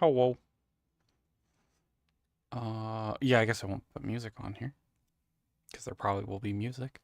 Hello. Yeah, I guess I won't put music on here because there probably will be music.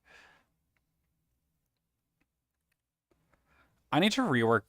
I need to rework.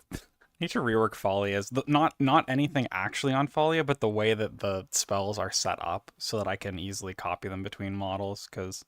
Need to rework Falia's. Not anything actually on Falia, but the way that the spells are set up so that I can easily copy them between models. Because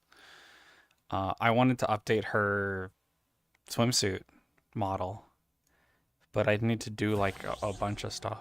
I wanted to update her swimsuit model, but I need to do like a bunch of stuff.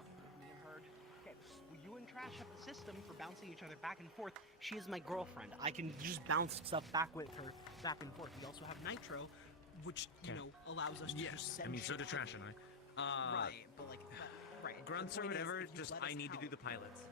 Okay, well, you and Trash have the system for bouncing each other back and forth. She is my girlfriend. I can just bounce stuff back with her, back and forth. We also have Nitro, which, you know, allows us to just send so do Trash and I. Right, but like, right. Grunts or whatever, just I need to do the pilots.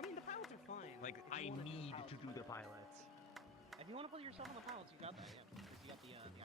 I mean, the pilots are fine. Like, I need to do the pilots. If you want to put yourself on the pilots, you got that, yeah. You got the IK.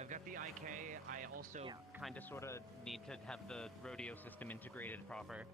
I've got the IK. I also kind of, sort of need to have the rodeo system integrated proper.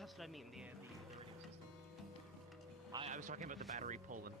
That's what I mean, the radio system. I was talking about the battery pull and,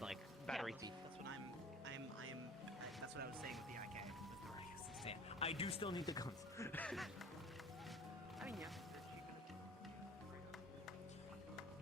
like, battery thief. That's what that's what I was saying with the IK. With the radio system. Yeah, I do still need the guns. I mean, yeah.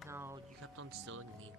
No, you kept on stealing me.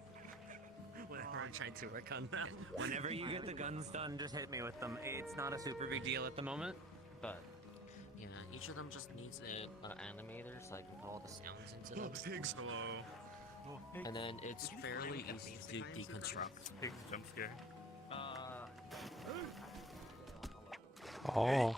Whenever I'm trying to work on them. Whenever you get the guns done, just hit me with them. It's not a super big deal at the moment, but... Yeah, each of them just needs an animator so I can put all the sounds into them. Pigs, hello. And then it's fairly easy to deconstruct. Pigs jump scare. Oh.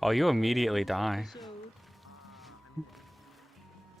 Oh, you immediately die.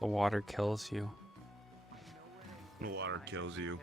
The water kills you. The water kills you.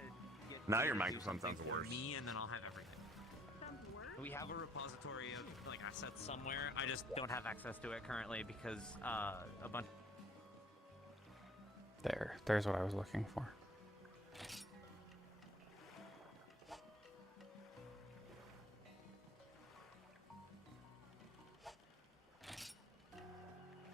Now your microphone sounds worse. Me, and then I'll have everything. We have a repository of like assets somewhere. I just don't have access to it currently because a bunch. There's what I was looking for.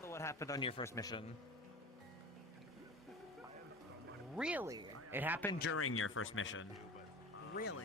So what happened on your first mission? Really? It happened during your first mission. Really?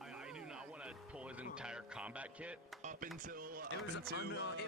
I do not want to pull his entire combat kit Up until It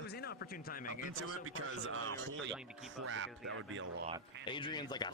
was inopportune timing. into It's it also because partially holy trying to keep up crap, because that would be a lot. Adrian's like a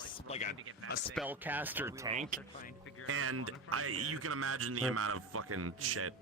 a spellcaster tank, and I you can imagine the amount of fucking shit.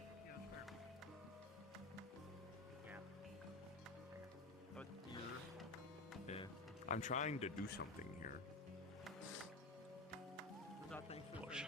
Yeah, I'm trying to do something here. push.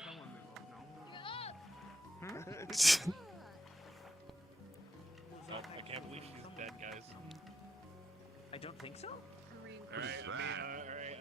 Oh, I can't believe she's dead, guys. I don't think so. Alright,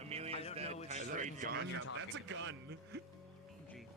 Amelia's I don't dead. know which Is that a certain gun gun? you're talking That's a gun. Gee.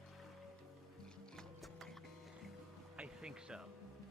I think so.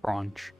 Brunch.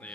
Yeah.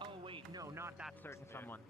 Oh wait, no, not that certain someone.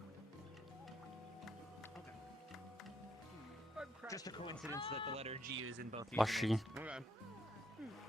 Just a coincidence that the letter G is in both usernames. Flushy. Okay.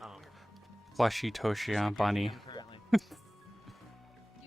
Oh. Flushy Toshia Bunny. Currently.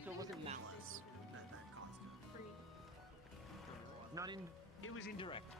So it wasn't malice that caused it. Not in. It was indirect.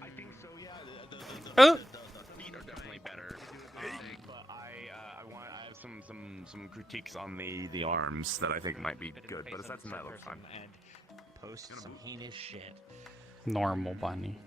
I think so. Yeah. The feet are definitely better. But I I have some critiques on the arms that I think might be good, but aside from that, looks fine. And post some heinous shit. Normal bunny.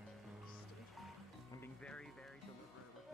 I'm being very, very deliberate with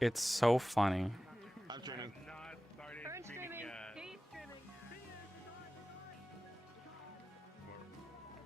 It's so funny. I'm streaming. not started streaming yet.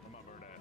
Where my bird at?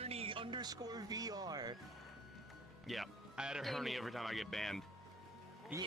Herney underscore VR. Yeah. I had a hernia every time I get banned. Yeah.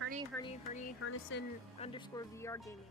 Hernison underscore VR gaming.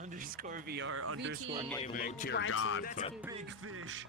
underscore VR underscore VT. Like gaming. low tier Right, god, so but that's Big fish.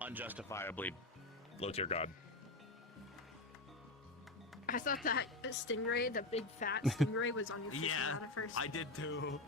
unjustifiably low tier god. I thought that stingray, the big fat stingray, was on your fish Yeah, at first. I did too.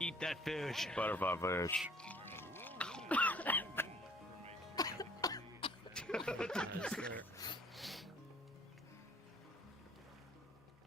Eat that fish. Butterfly fish.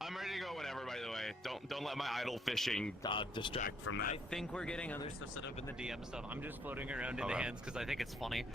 I'm ready to go whenever. By the way, don't let my idle fishing distract from that. I think we're getting other stuff set up in the DM stuff. I'm just floating around in the Okay. hands because I think it's funny.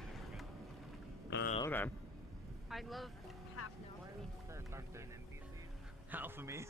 Okay. I love half now. Half of me.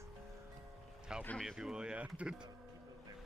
Help me, if you will. Yeah.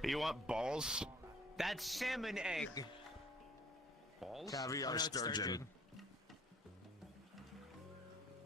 You want balls? That's salmon egg. Balls? Caviar Oh, no, it's sturgeon.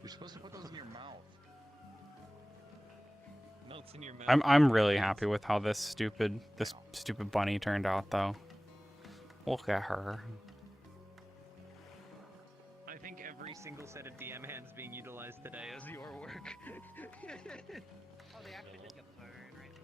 You're supposed to put those in your mouth. No, it's in your mouth. I'm really happy with how this stupid bunny turned out though. Look at her. I think every single set of DM hands being utilized today is your work. Oh, they actually did get the fire in, right?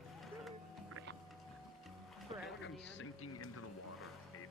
I feel like I'm sinking into the water.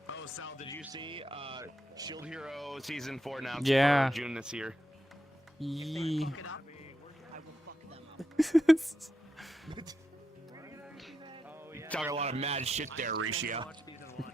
Oh, Sal, did you see Shield Hero Season 4 announced Yeah. for June this year? Yee. Fuck it up, I will fuck them up. Oh, yeah. Talking a lot of mad shit there, Ricio. Watch season 1.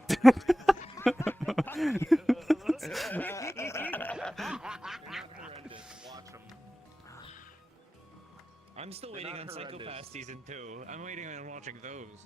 I'm still waiting on Psychopath season 2. I'm waiting on watching those.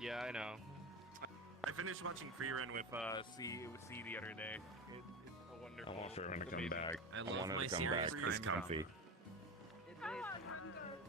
Yeah, I know. I finished watching Free Run with C the other day. It's a wonderful. I want Fairman to come amazing. back. I I love want her my to come serious back. It's crime comfy.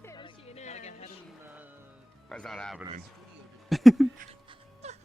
Gotta get head in the That's not happening.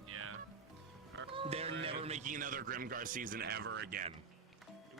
Yeah. They're never making another Grimgar season ever again.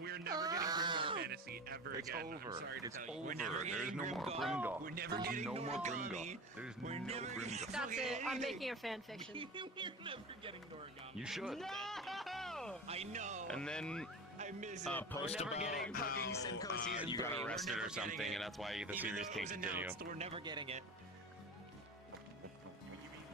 We're never getting Grimgar Fantasy ever It's again. over. I'm sorry to It's tell you. over. We're never There's getting no more Grimgar. Grimgar. We're never There's getting no more Noragami. Grimgar. There's We're no never getting Grimgar. That's it. I'm anything. making a fan fiction. We're never getting Noragami. You should. No! I know. And then I miss it. post We're never about getting fucking how, Senko season you got 3. We're arrested never or something, getting and it. that's why the Even series though it can't was continue. announced, we're never getting it.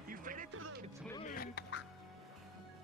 You made it to the moon.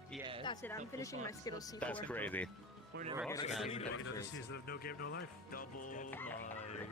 Yeah. That's it. I'm finishing my Skittles C4. That's crazy. We're never getting getting it. it. season of No Game No Life. Double live. You're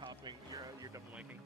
hopping. You're double miking.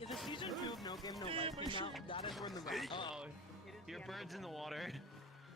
If the season 2 of No Game No Life came out, that is when the round. Oh, It is your the bird's in the water.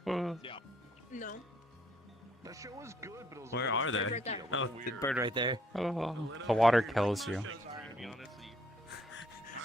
No. The show was good, but it was. Where are they? Right there. Oh, the bird right there. Oh, the water kills you. To be honest,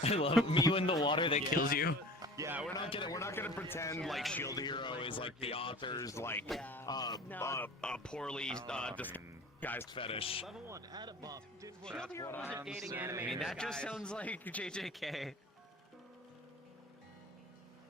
I love me in the water that kills you. Yeah, we're not gonna pretend like Shield Hero is like the author's like poorly disguised fetish. Level 1, add a buff. Shield Hero was a dating anime. I mean, that just guys. sounds like JJK.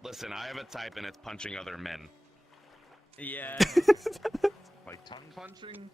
Listen, I have a type and it's punching other men. Yeah. Like tongue punching?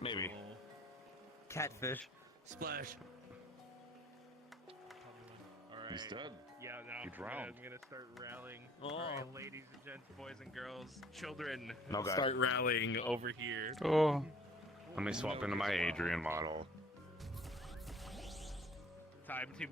Maybe. Catfish. Splash. Alright. He's dead. Yeah, now He I'm drowned. gonna start rallying. Oh. Alright, ladies and gents, boys and girls, children, Okay. start rallying over here. Oh. Let me swap into my Adrian model. Time to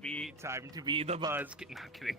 be the buzz. Not kidding.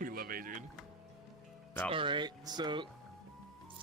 We love Adrian. No. Alright, so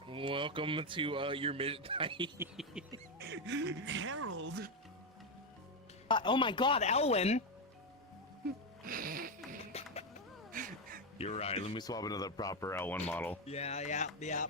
welcome to your midnight. Harold. Oh my God, Elwin! You're right. Let me swap into the proper L1 model. Yeah. Yeah.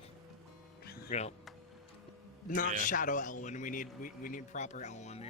Not Yeah. Shadow Elwin. We need proper Elwin.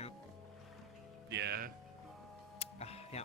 Yeah. Yeah. Yeah.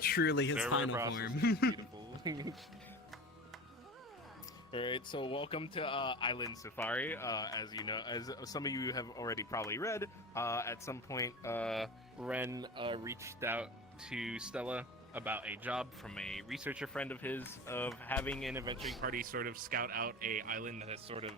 Truly his Server final process form. is beautiful. Alright, so welcome to Island Safari. As you know, as some of you have already probably read, at some point, Ren reached out to Stella about a job from a researcher friend of his of having an adventuring party sort of scout out a island that has sort of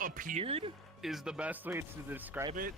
appeared, is the best way to describe it.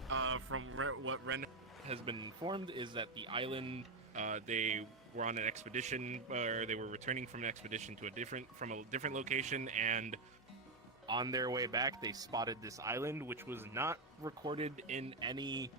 From what Ren has been informed is that the island, they were on an expedition, or they were returning from an expedition to a different location, and on their way back they spotted this island, which was not recorded in any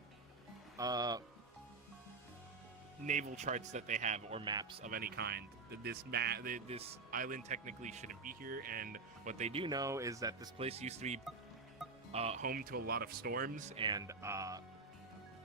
naval charts that they have or maps of any kind. This island technically shouldn't be here, and what they do know is that this place used to be home to a lot of storms and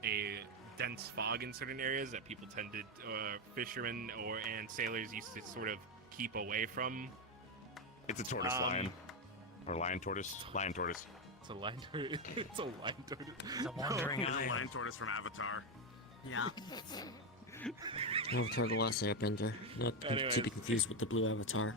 a dense fog in certain areas that people tended, fishermen and sailors used to sort of keep away from. It's a tortoise lion. Or lion tortoise. Lion tortoise. It's a lion tortoise. It's a lion tortoise. It's a wandering It's a eye. lion tortoise from Avatar. Yeah. Avatar: The Last Airbender. Not to be Anyways. confused with the blue Avatar.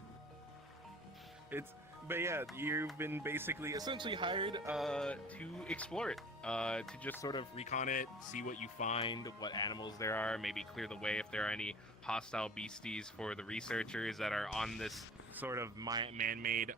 But yeah, you've been basically essentially hired to explore it, to just sort of recon it, see what you find, what animals there are, maybe clear the way if there are any hostile beasties for the researchers that are on this sort of man-made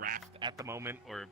raft at the moment, or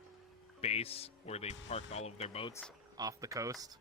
base where they parked all of their boats off the coast.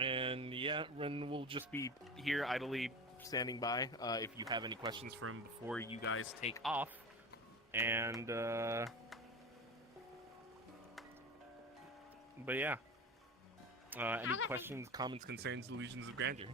And yeah, Ren will just be here idly standing by if you have any questions for him before you guys take off. And but yeah, any questions, comments, concerns, delusions of grandeur?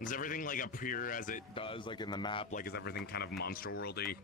Does everything like appear as it does, like in the map? Like, is everything kind of monster worldy?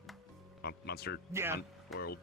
Monster Yeah. Hunt world.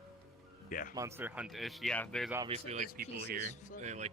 Yeah. Monster Hunt-ish. Yeah, there's obviously like There's people pieces here. floating. They're like,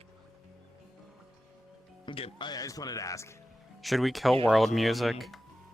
Okay. I just wanted to ask. Should we kill world music?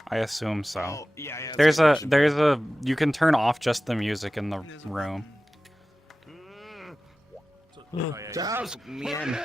I assume so. Oh, yeah. That's There's good a question. there's a you can turn off just the music in the room. oh, yeah, House me in.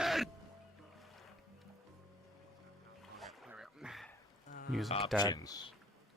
Music dead. Options.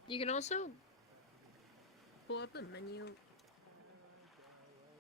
You can also pull up the menu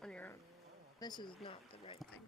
on your own. This is not the right thing.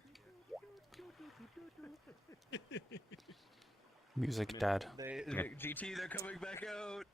Music dead. GT, they're coming back out.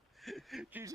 GT.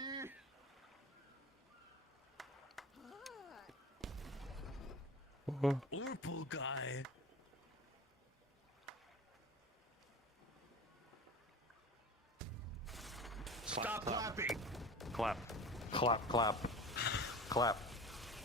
Whoa. Purple guy. Stop clapping. Clap. Clap, clap. Clap.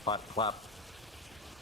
Clap, clap.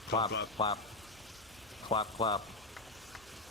Clap, Clap. clap. Clap, clap.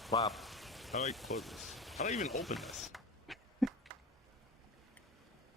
Clap. How do I close this? How do I even open this?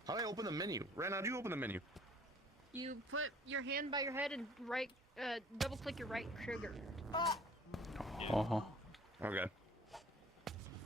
How do I open the menu? Ren, how do you open the menu? You put your hand by your head and double click your right trigger. Oh. Okay.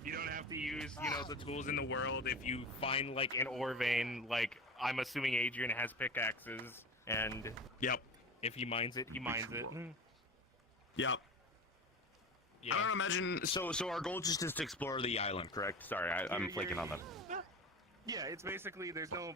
you don't have to use, the tools in the world. If you find like an ore vein, like I'm assuming Adrian has pickaxes, and Yep. if he mines it, he mines it. Yep. Yeah. I don't imagine. So our goal just is to explore the island, correct? Sorry, I'm flaking on them. Yeah, it's basically there's no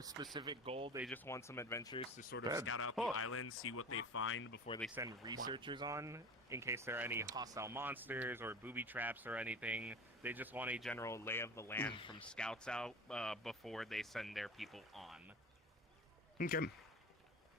specific goal. They just want some adventurers to sort of Good. scout out the island, see what they find before they send researchers on, in case there are any hostile monsters or booby traps or anything. They just want a general lay of the land from scouts out before they send their people on. Okay.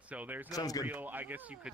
So there's no Sounds good. real, I guess you could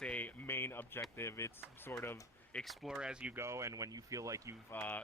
say, main objective. It's sort of explore as you go, and when you feel like you've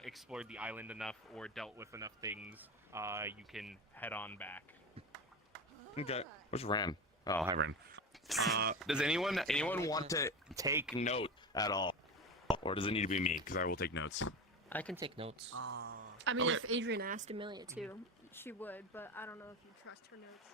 explored the island enough or dealt with enough things, you can head on back. Okay. Where's Ran? Oh, hi, Ran. Does anyone want to take note at all, or does it need to be me? Because I will take notes. I can take notes. I mean, Okay. if Adrian asked Amelia too, she would, but I don't know if you trust her notes.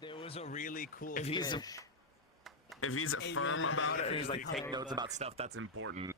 There was a really cool If he's fish. If he's firm about it, and he's like take Hey, notes about stuff that's important.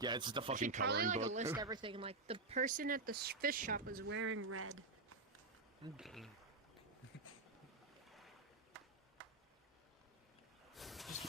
Yeah, it's just a She fucking probably coloring like book. list everything. Like the person at the fish shop was wearing red.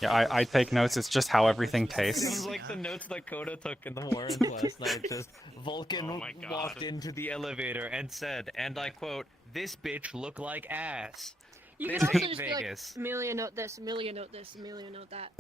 Yeah, I take notes. It's just how everything Seems tastes. like the notes that Coda took in the Warrens last night. Just Vulcan Oh my God. walked into the elevator and said, and I quote, "This bitch look like ass." You This can also ain't just Vegas. be like, Amelia note this, Amelia note this, Amelia note that.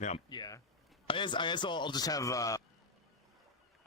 Yeah. Yeah. I guess I'll just have.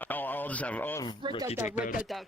I'll just have. I'll have Write Ricky that down, take write notes. that down.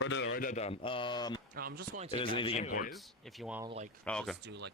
Write that down. I'm just going to. Is take anything action. important? Anyways, If you want to like Oh, okay. just do like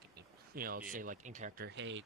say like in character, hey,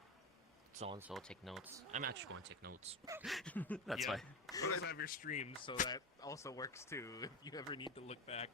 so and so take notes. I'm actually going to take notes. That's yeah. fine. You also have your streams, so that also works too, if you ever need to look back.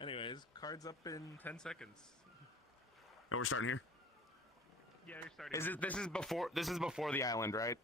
Anyways, cards up in 10 seconds. Oh, we're starting here. Yeah, you're starting. Is it? This is before. This is before the island, right?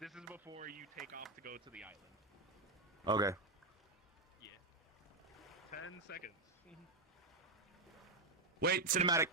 This is before you take off to go to the island. Okay. Yeah. 10 seconds. Wait, cinematic.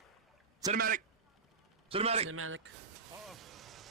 Cinematic. Cinematic. Cinematic.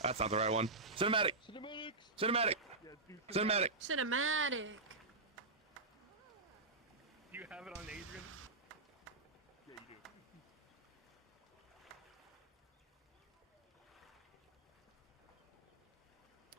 That's not the right one. Cinematic. Cinematic. Yeah, Cinematic. Cinematic.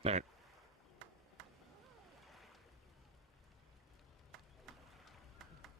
All right.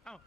Oh.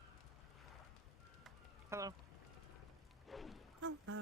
Hello. Hello. Hello,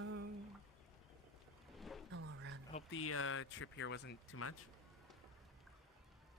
Ren. Hope the trip here wasn't too much.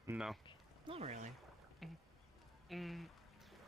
No. Not really.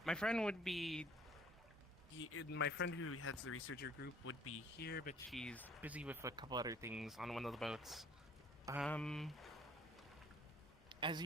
My friend would be. My friend who heads the researcher group would be here, but she's busy with a couple other things on one of the boats. As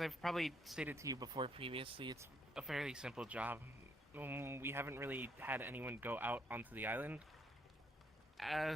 I've probably stated to you before previously, it's a fairly simple job. We haven't really had anyone go out onto the island.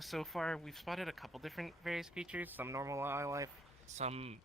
So far, we've spotted a couple different various creatures, some normal wildlife, some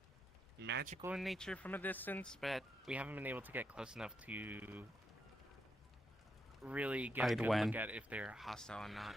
magical in nature from a distance, but we haven't been able to get close enough to really get a good look at if they're hostile or not.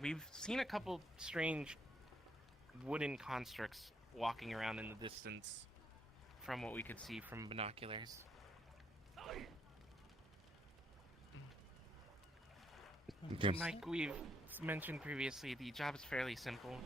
We've seen a couple strange wooden constructs walking around in the distance from what we could see from binoculars. Okay. Like we've mentioned previously, the job is fairly simple.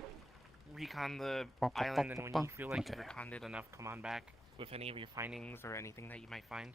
Recon the island, and when you feel like you've reconned it enough, come on back with any of your findings or anything that you might find.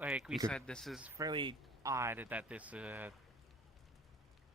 Like we said, this is fairly odd that this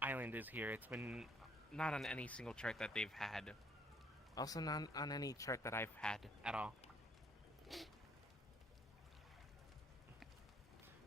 island is here. It's been not on any single chart that they've had. Also not on any chart that I've had at all.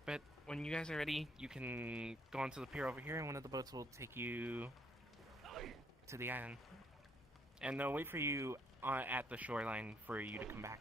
But when you guys are ready, you can go onto the pier over here, and one of the boats will take you to the island. And they'll wait for you at the shoreline for you to come back.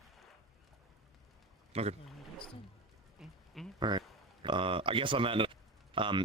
Okay. All right. I guess on that note,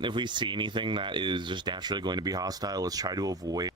if we see anything that is just naturally going to be hostile, let's try to avoid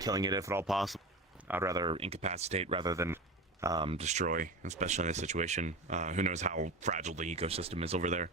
killing it if at all possible. I'd rather incapacitate rather than destroy, especially in this situation. Who knows how fragile the ecosystem is over there.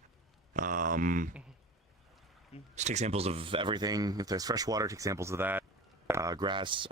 Just take samples of everything. If there's fresh water, take samples of that. Grass.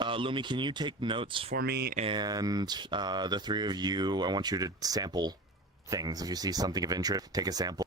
Lumi, can you take notes for me? And the three of you, I want you to sample things. If you see something of interest, take a sample.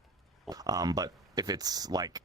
But if it's like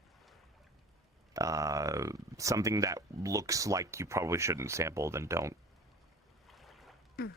something that looks like you probably shouldn't sample, then don't. Okay.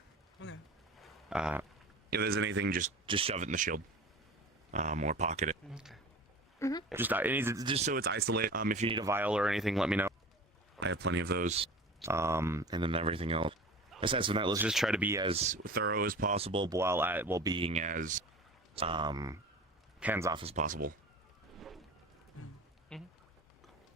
If there's anything, just shove it in the shield, or pocket it. Okay. Just so it's isolated. If you need a vial or anything, let me know. I have plenty of those. And then everything else. Aside from that, let's just try to be as thorough as possible while being as hands off as possible.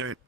All right.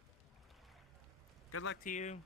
Good luck to you.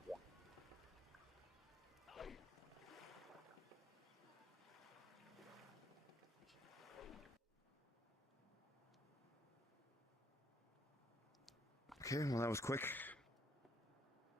Okay, well that was quick.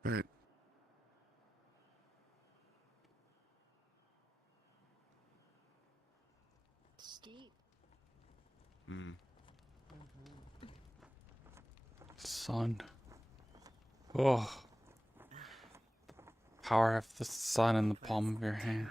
All right. Steep. Sun. Oh. Power of the sun in the palm of your hand.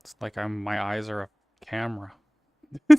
It's like my eyes are a camera. Maybe you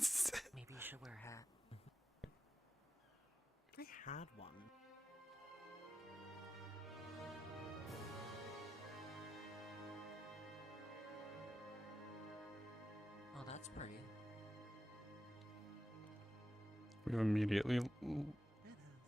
should wear a hat. I had one. Oh, that's pretty. We immediately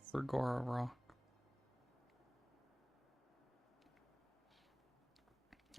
for Gora Rock.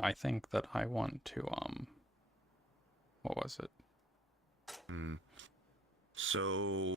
I think that I want to what was it? So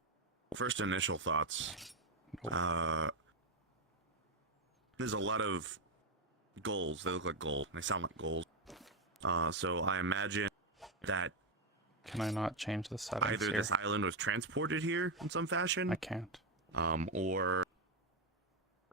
first initial thoughts. There's a lot of goals. They look like gold. They sound like gold. So I imagine that Can I not change the settings either here? this island was transported here in some fashion. I can't. Or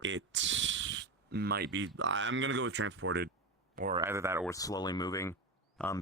it might be. I'm gonna go with transported, or either that or slowly moving.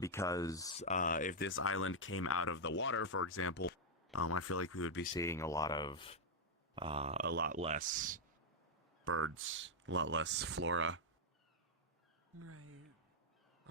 Because if this island came out of the water, for example, I feel like we would be seeing a lot less birds, a lot less flora. Right.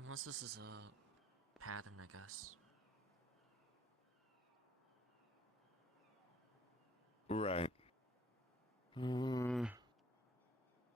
Unless this is a pattern, I guess. Right.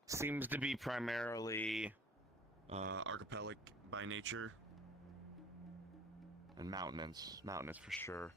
Seems to be primarily archipelagic by nature. And mountainous for sure.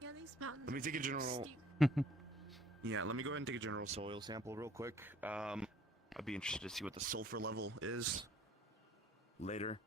Yeah, these mountains. Let me take a general. steep. Yeah, let me go ahead and take a general soil sample real quick. I'd be interested to see what the sulfur level is later.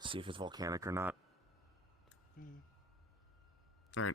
See if it's volcanic or not. All right.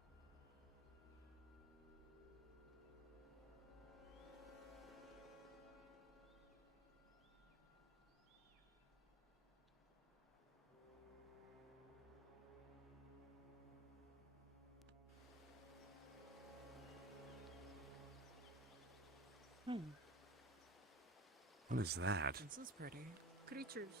What is that? This is pretty. Creatures.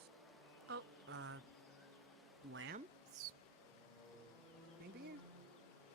Oh, Lambs? Maybe?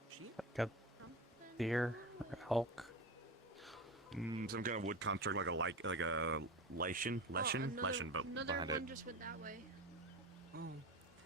Sheep? Got something. deer, or elk. Some kind of wood construct like a Lycian boat Another behind one it. just went that way. Oh.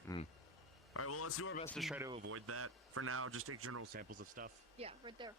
All right, well, let's do our best to try to avoid that for now. Just take general samples of stuff. Yeah, right there.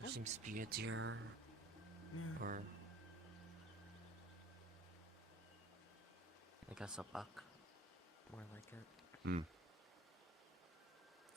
There seems to be a deer, or I guess a buck. More like it.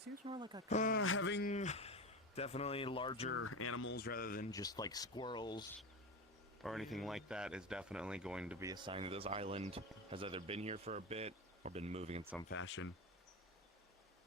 Seems more like a. Having definitely larger animals rather than just like squirrels or anything like that is definitely going to be a sign that this island has either been here for a bit or been moving in some fashion.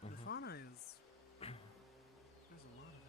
The fauna is. There's a lot of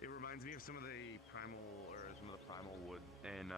it. It reminds me of some of the primal wood in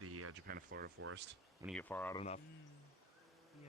the Japan and Florida forest when you get far out enough. Yeah.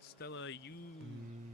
Stella, you,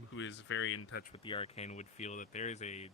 who is very in touch with the arcane, would feel that there is a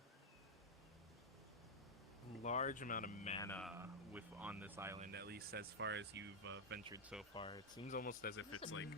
large amount of mana on this island, at least as far as you've ventured so far. It seems almost as if it's like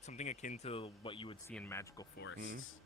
something akin to what you would see in magical forests.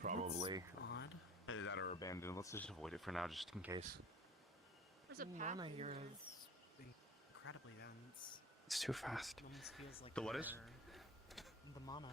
Probably. Odd. Either that or abandoned. Let's just avoid it for now, just in case. There's a Mana path in here there. is incredibly dense. It's too fast. It almost feels like The what is? The mana.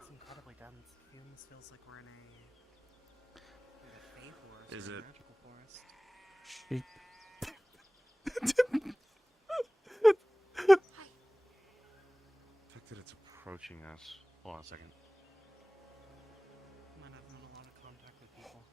It's incredibly dense. It almost feels like we're in a fey forest. Is or a it? magical forest. Sheep. The fact that it's approaching us. Hold on a second. Might have known a lot of contact with people.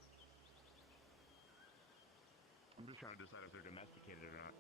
I'm just trying to decide if they're domesticated or not.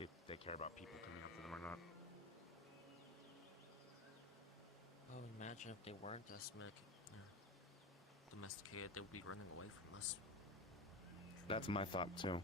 If they care about people coming up to them or not. Oh, imagine if they weren't domesticated, they would be running away from us. That's my thought too.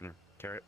Here, carrot.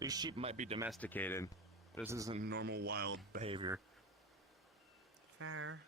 These sheep might be domesticated. This isn't normal wild behavior. Fair.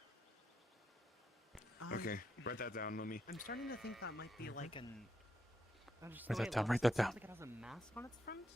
Okay, write that down, let me. I'm starting to think that might be like an. Just Write the way that it down, looks, write that it sounds down. like it has a mask on its front.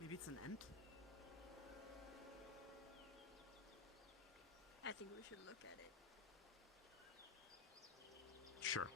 Maybe it's an ent. I think we should look at it. Sure.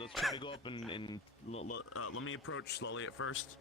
Let's try to go up and let me approach slowly at first.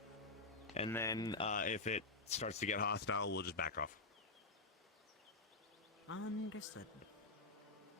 And then, if it starts to get hostile, we'll just back off. Understood.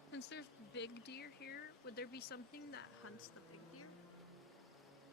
Since there's big deer here, would there be something that hunts the big deer?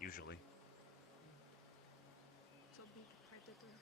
Usually. So big predator.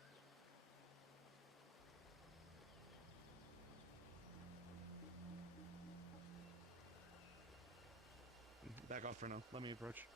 Back off for now. Let me approach.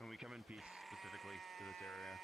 When we come in peace, specifically to this area,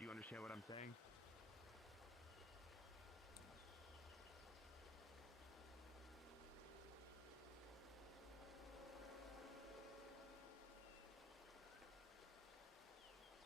do you understand what I'm saying?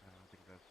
I don't think that's...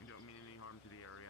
You don't mean any harm to the area.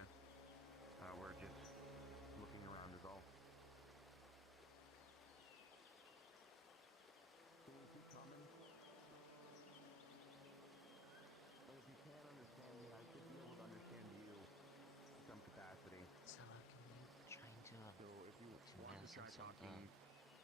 the try sense of the talking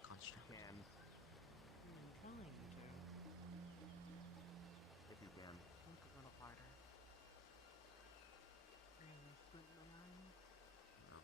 construct. Cam I'm trying to. if you can. Think a little harder. Really split the lines. No.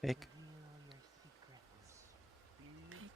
Fake. Reveal your secrets.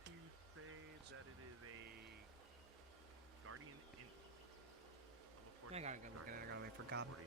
Seems to say that it is a guardian int. Level 40. I gotta go look at it. I gotta wait for God. 40.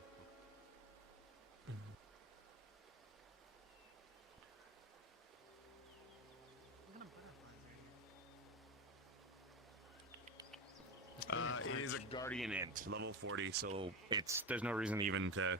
What kind of butterflies are It is a guardian int, level 40, so there's no reason even to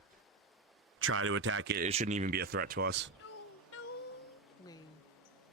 try to attack it. It shouldn't even be a threat to us.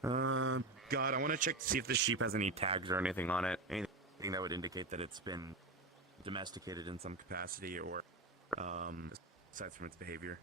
you? God, I want to check to see if the sheep has any tags or anything on it. Anything that would indicate that it's been domesticated in some capacity or, aside from its behavior.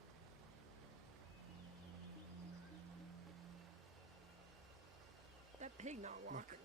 That pig not walking.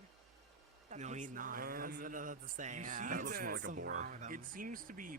That No, pig's he's not. That's what I was about to say. You Yeah, see That looks more like a something boar. wrong with him. It seems to be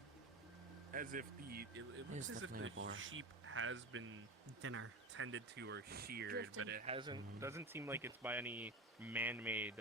as if it looks is as if definitely the a boar. sheep has been Dinner. tended to or sheared, but Drifted. it doesn't seem like it's by any man-made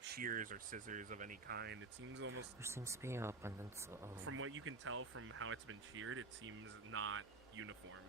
shears or scissors of any kind. It seems almost, There seems to be an abundance of. from what you can tell from how it's been sheared, it seems not uniform.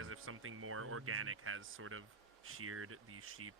As if something more organic has sort of sheared these sheep.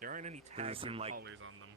There aren't any tags or seem like- collars on them.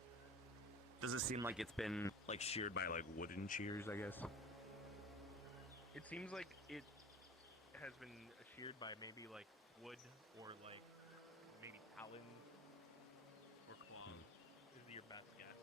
Does it seem like it's been, like, sheared by, like, wooden shears, I guess? It seems like it has been sheared by maybe like wood or like maybe talons or claws. Is your best guess?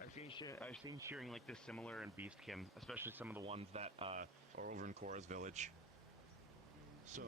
I've seen shearing like this similar in Beastkin, especially some of the ones that are over in Korra's village. So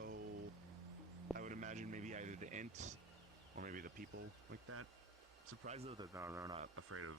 I would imagine maybe either the Ents or maybe the people like that. Surprised though that they're not afraid of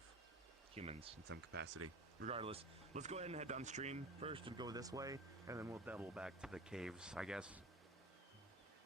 humans in some capacity. Regardless, let's go ahead and head downstream first and go this way, and then we'll double back to the caves, I guess.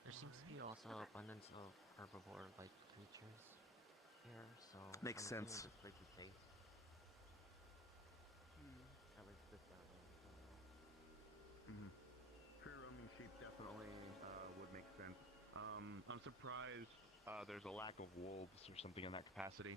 There seems to be also abundance of herbivore-like creatures here, so Makes I'm assuming sense. this place is safe. At least this area. Free roaming sheep definitely would make sense. I'm surprised there's a lack of wolves or something in that capacity.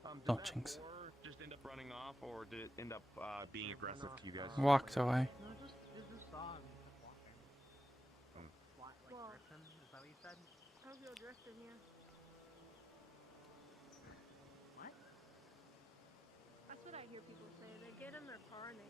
Did Don't that jinx. boar just end up running off, or did it end up being aggressive to you guys? Walked away. No, just saw him just walking. Um. Like Well- drifting? Is that what you said? I'll go drifting, yeah. What? That's what I hear people say. They get in their car and they.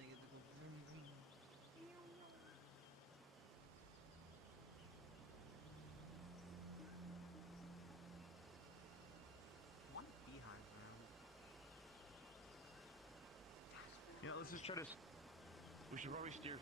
They get to go zoom zoom. One beehive around. Yeah, let's just try to. We should probably steer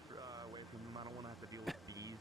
away from them. I don't want to have to deal with bees.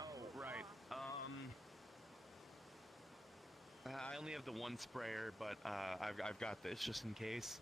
Oh, right. I only have the one sprayer, but I've got this just in case.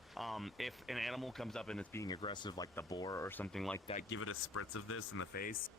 If an animal comes up and it's being aggressive, like the boar or something like that, give it a spritz of this in the face.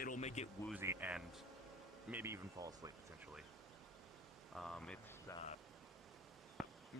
It'll make it woozy and maybe even fall asleep, potentially. It's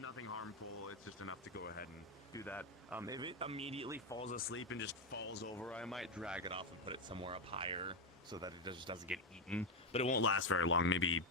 nothing harmful. It's just enough to go ahead and do that. If it immediately falls asleep and just falls over, I might drag it off and put it somewhere up higher so that it just doesn't get eaten. But it won't last very long. Maybe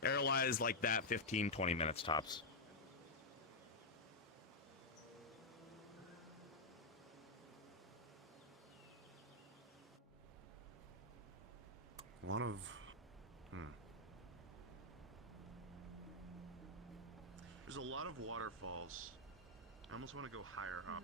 paralyzed like that, 15-20 minutes tops. A lot of... There's a lot of waterfalls. I almost want to go higher up.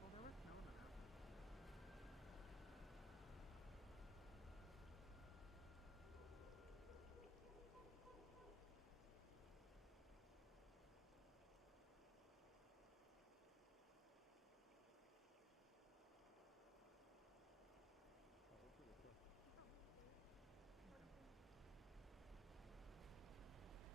Well, there was snow in the mountains.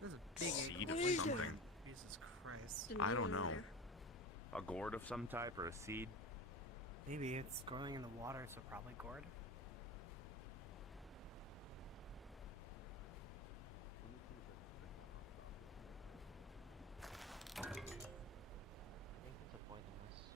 This is a big Seed egg. of something. Jesus Christ. Didn't I go don't over know. there. A gourd of some type or a seed? Maybe it's growing in the water, so probably gourd. I think it's a poisonous.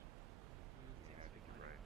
Right.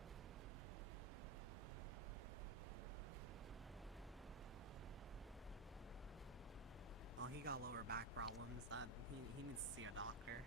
Well, he got lower back problems. That he needs to see a doctor.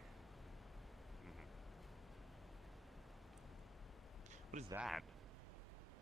What is that?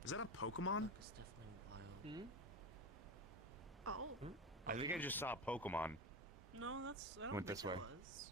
Is that a Pokemon? Look, it's definitely wild. Hmm? Oh. I think I just saw a Pokemon. No, that's. I don't Went think this way. it was.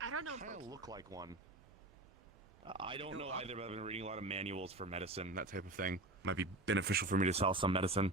I don't know. Kind of Pokemon. look like one. I don't go know up? either, but I've been reading a lot of manuals for medicine, that type of thing. Might be beneficial for me to sell some medicine.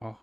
Oh,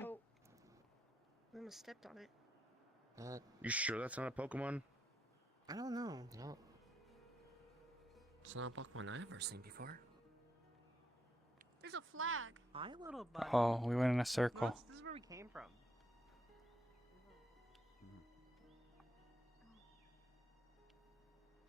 Oh. I almost stepped on it. You sure that's not a Pokemon? I don't know. No. It's not a Pokemon I've ever seen before. There's a flag. Hi, little buddy. oh, we went in a No, circle. this is where we came from.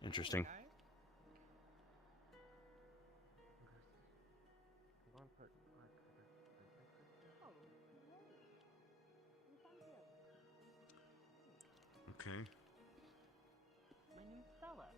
Interesting. Hey, guy. I'm going to put Okay. My name's Stella.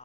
I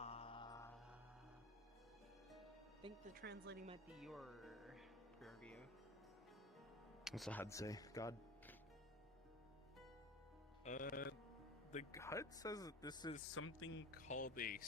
think the translating might be your purview. What's the HUD say? God. The HUD says that this is something called a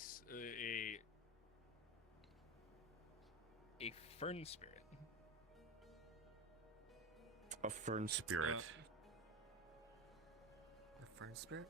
fern spirit. A fern spirit. the Fern Spirit?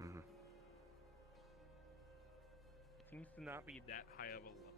Mhm. Seems to not be that high of a level.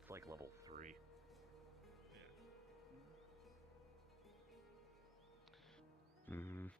It's like level 3. Mhm.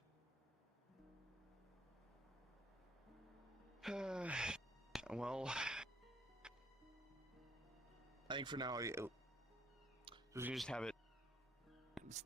Well, I think for now, we can just have it. Just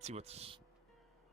see what's. I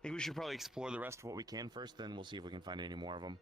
think we should probably explore the rest of what we can first, then we'll see if we can find any more of them.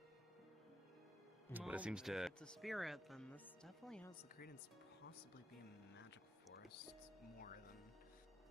But it seems if to. it's a spirit, then this definitely has the credence to possibly be a magic forest more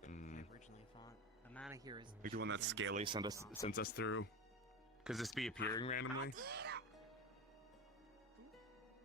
than I originally thought. The mana here is Like the one that Scaly sent us through. Could this be appearing randomly?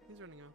He's running off.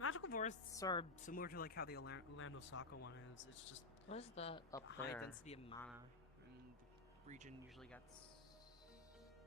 Magical forests are similar to like how the Orlando Soccer one is. It's just What is that up high there? density of mana, and the region usually gets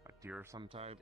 A deer of some type?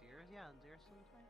deer. Yeah, deer sometime.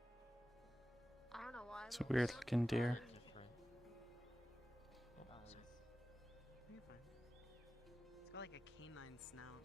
I don't know why. It's a weird looking deer. Different. Oh, sorry. You're fine. It's got like a canine snout.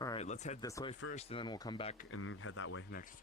Alright, let's head this way first, and then we'll come back and head that way next.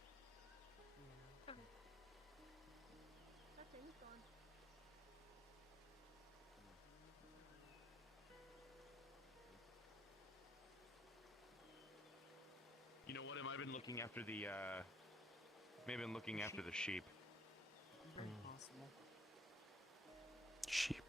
Okay. That thing's gone. You know what? Have I been looking after the, Maybe been looking after the sheep. Very possible. Sheep.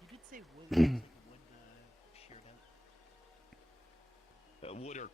You did say wood, like wood sheared out. Wood or.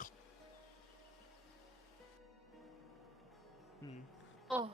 Oh.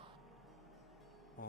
Oh.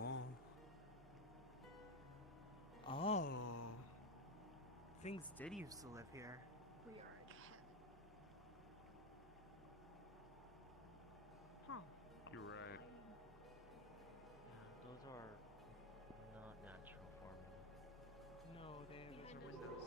Oh. Things did used to live here. We are a cat. Huh. You're right. Yeah, those are not natural hormones. No, those are Even windows.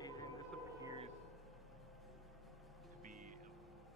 Adrian, this appears to be a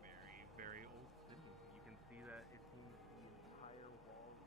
very, very old city. You can see that it seems the entire walls.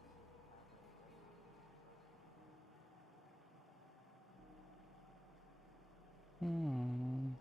Hmm.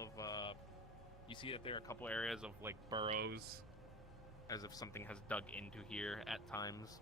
of you see that there are a couple areas of like burrows, as if something has dug into here at times.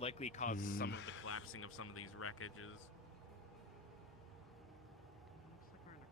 Likely caused some of the collapsing of some of these wreckages.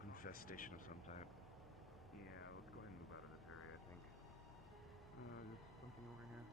Infestation of some type. Yeah, let's go ahead and move out of this area, I think. There's something over here.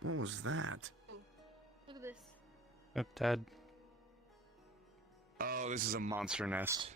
What was that? Look at this. Dead. Oh, this is a monster nest.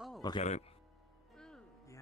Oh. Look at it. Yeah.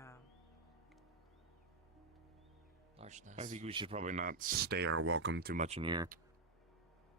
Largeness. I think we should probably not stay our welcome too much in here.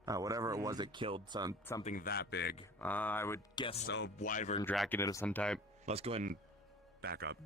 Whatever it was that killed something that big. I would guess a wyvern draconid of some type. Let's go ahead and back up.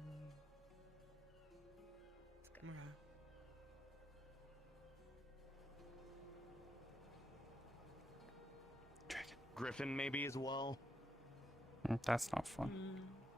Dragon. Griffin maybe as well. That's not fun.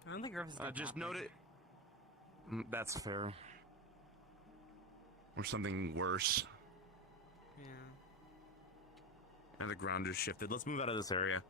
I don't think Griffin's Just note it. That's fair. Or something worse. Yeah. And the ground just shifted. Let's move out of this area.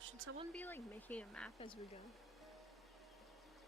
Should someone be like making a map as we go?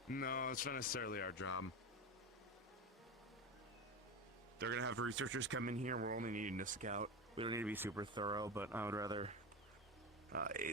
No, it's not necessarily our job. They're gonna have researchers come in here. We're only needing to scout. We don't need to be super thorough, but I would rather...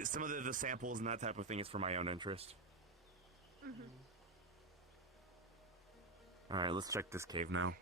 some of the samples and that type of thing is for my own interest. Alright, let's check this cave now.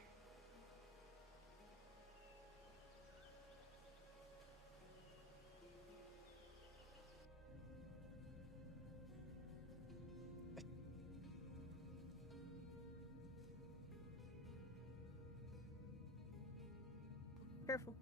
Careful.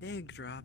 Big drop.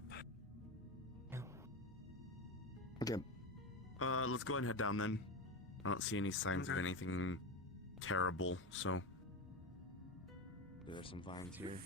Okay. Let's go ahead and head down then. I don't see any signs of Okay. anything terrible, so... There's some vines here.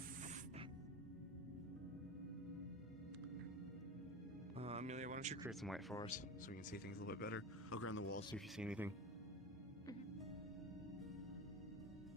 Amelia, why don't you create some light for us, so we can see things a little bit better? Look around the wall, see if you see anything.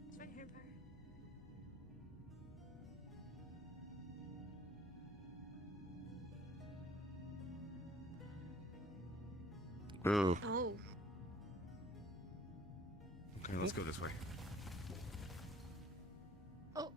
It's right here, Fire. Oh. Oh. Okay, let's go this way. Oh.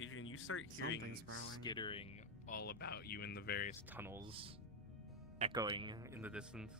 Adrian, you start hearing Something's burrowing. skittering all about you in the various tunnels, echoing in the distance.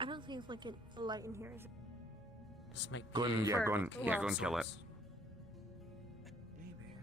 I don't think like a light in here is. This might Go and, be yeah, For- go and, yeah, well, go and kill it. source. Maybe.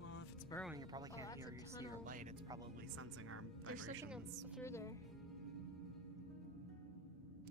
Well, if it's burrowing, it probably Oh, can't that's hear a you see your tunnel. light. It's probably sensing our There's something vibrations. else through there.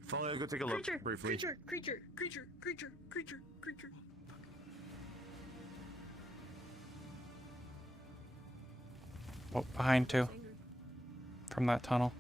Falia, go take a look briefly. Creature! Creature! Creature! Creature! Creature! Creature! Oh, behind too. It's angry. From that tunnel.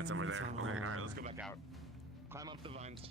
It's over there. It's Okay, over there. alright, let's go back out. Climb up the vines.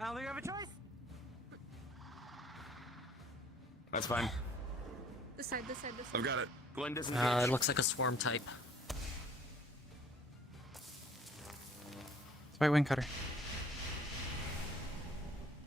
I don't think I have a choice! That's fine. This side, this side, this side. I've got it. Go and disengage. It looks like a swarm type. It's white wing cutter.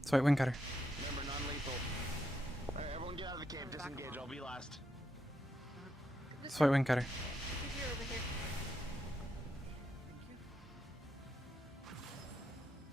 It's white wing cutter. Remember, non-lethal. Alright, everyone get out of the cave. Disengage. I'll be last. This It's white wing cutter. Creature over here.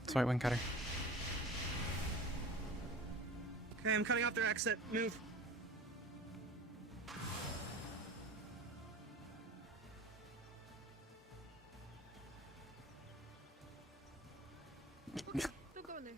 It's white wing cutter. Okay, I'm cutting off their exit. Move. Don't go in there.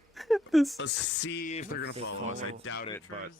Let's see if they're gonna follow us. I doubt it, but... It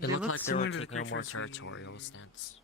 They looked look like they were similar to the taking a more creatures we- territorial stance.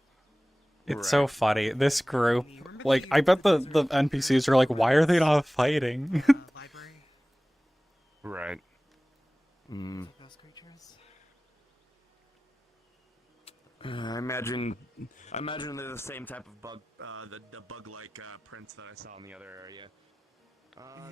It's so Right. funny. This group, Amy, remember like, the I bet the professor NPCs are like, why are they not fighting? library? Right. Mm. Like those creatures. I imagine they're the same type of bug, the bug-like prints that I saw in the other area.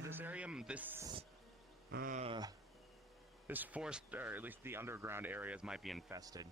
This area, this forest, or at least the underground areas, might be infested.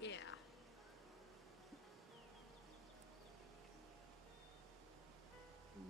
Yeah.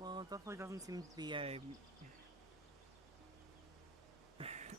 Well, it definitely doesn't seem to be a.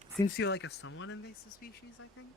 Seems to be like a somewhat invasive species, I think.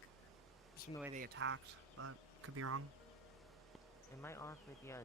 Just from the way they attacked, but could be wrong. It might honestly be a.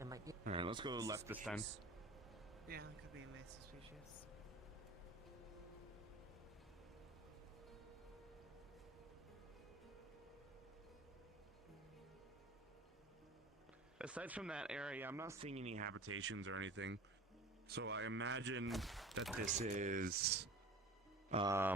It might be. All right, let's go left this time. Yeah, it could be invasive species. Aside from that area, I'm not seeing any habitations or anything. So I imagine that this is, I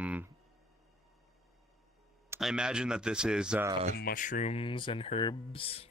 imagine that this is, Couple mushrooms and herbs.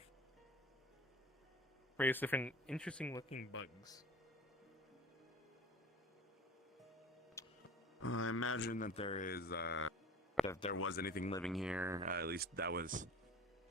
Various different interesting looking bugs. I imagine that there is, that there was anything living here. At least that was,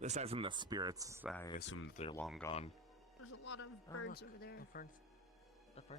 aside from the spirits, I assume that they're long gone. There's a lot of Oh, birds look, over there. the fern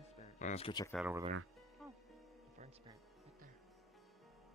spirit. Let's go check that over there. The fern spirit, right there.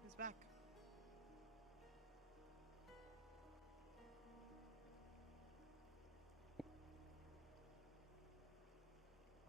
He's back.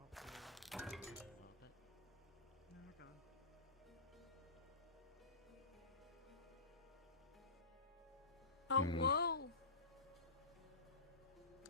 Oh, yeah. A little bit. No, we're going. Oh, Hmm. whoa!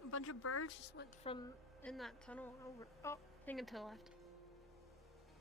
A bunch of birds just went from in that tunnel over. Oh, hanging to the left.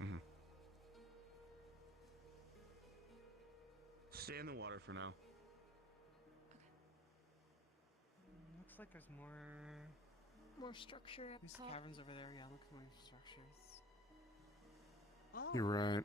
Mm-hmm. Stay in the water for now. Looks like there's more. More structure up These top. caverns over there. Yeah, look for more structures. Oh, You're right.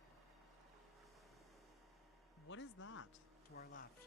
what is that to our left?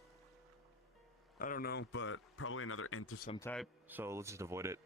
I don't know, but probably another int of some type, so let's just avoid it.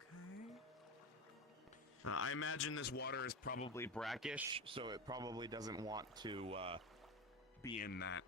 Okay. I imagine this water is probably brackish, so it probably doesn't want to be in that.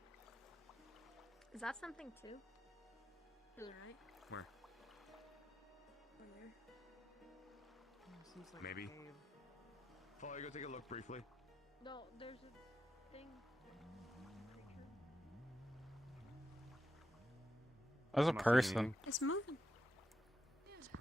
Is that something too? Is it right? Where? Over there. Seems like Maybe. a cave. Follow, go take a look briefly. No, there's a thing. There's a I'm not seeing person. anything. It's moving.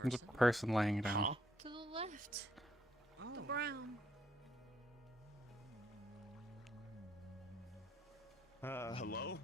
There's a person laying down. Huh? To the left. Oh. The brown. Hello?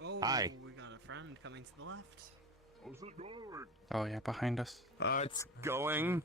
Oh, Hi. we got a friend coming to the left. How's it going? Oh yeah, behind us. It's going.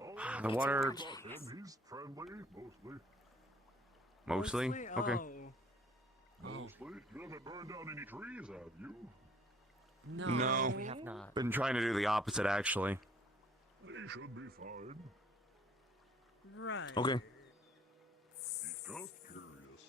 Oh, The water- about him. He's friendly, mostly. Mostly? Okay. Oh. Mostly. You haven't burned down any trees, have you? No. No. We have not. Been trying to do the opposite, actually. They should be fine. Right. Okay. Just curious.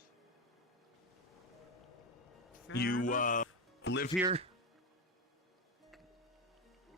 Fair You, enough. live here?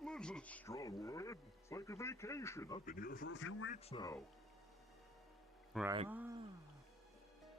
Live's a strong word. It's like a vacation. I've been here for a few weeks now. Right.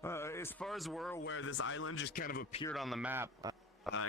Ah. As far as we're aware, this island just kind of appeared on the map.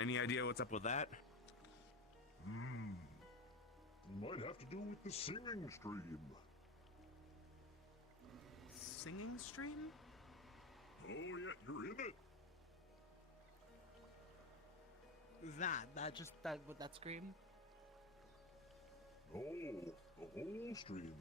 Any idea what's up with that? Might have to do with the singing stream. Singing stream? Oh, yeah, you're in it. Would that scream? No, the whole stream.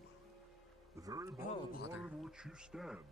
The very bottom of water in which you stand.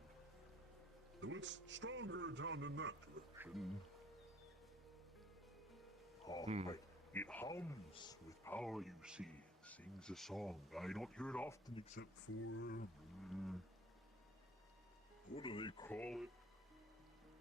Though it's stronger down in that direction. It hums with power, you see. Sings a song. I don't hear it often except for... what do they call it?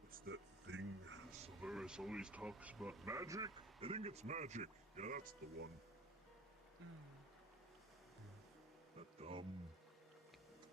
What's that thing Solaris always talks about? Magic? I think it's magic. Yeah, that's the one.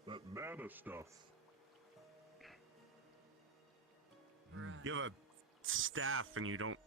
That mana stuff. You have a staff and you don't,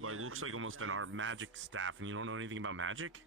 like, looks like almost an art magic staff and you don't know anything about magic?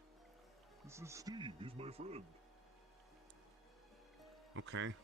This is Steve. He's my friend. Fair Okay.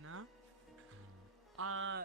enough.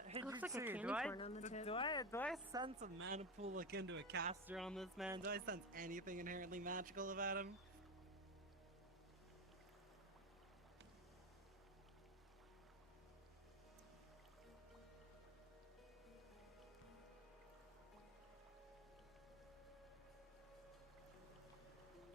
Hey, Looks like a Jutsu, candy corn on the tip. do I sense a mana pool akin to a caster on this man? Do I sense anything inherently magical about him?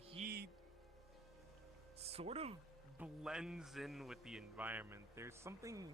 He sort of blends in with the environment. There's something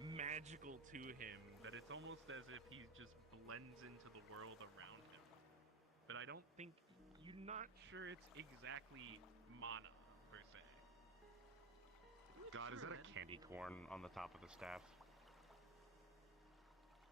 magical to him that it's almost as if he just blends into the world around him. But I don't think you're not sure it's exactly mana per se. God, is that a candy corn on the top of the staff?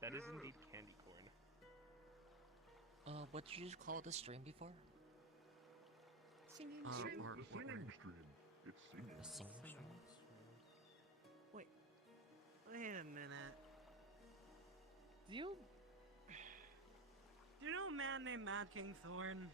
That is indeed candy corn. What did you call the stream before? Singing Uh, stream. or- The singing stream. It's singing. The singing stream? Wait a minute. Do you know a man named Mad King Thorn?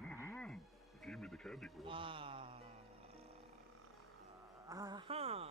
Mm-hmm. He gave me the candy corn. Uh-huh.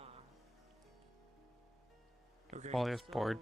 Okay. Falia's bored.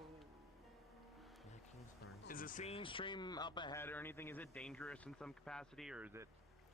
Is the singing stream up ahead or anything? Is it dangerous in some capacity or is it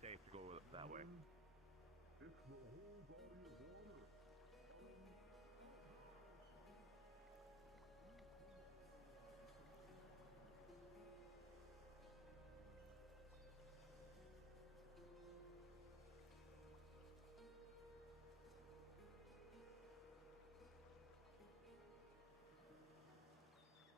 safe to go that way? It's the whole body of water.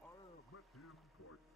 I met him twice.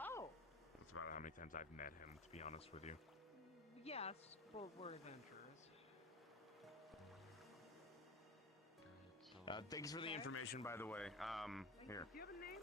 Oh, That's about how many times I've met him, to be honest with you. yes, but we're adventurers. Alright, so Thanks for the information, by the way. Here. Do you have a name?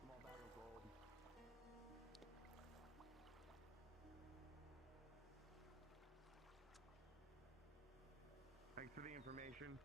Small bag of gold. Thanks for the information.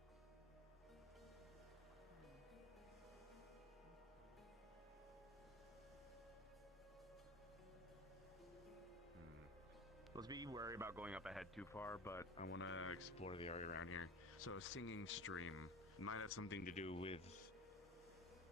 Let's be wary about going up ahead too far, but I want to explore the area around here. So, singing stream might have something to do with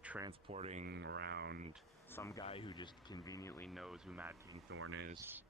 transporting around some guy who just conveniently knows who Mad King Thorn is.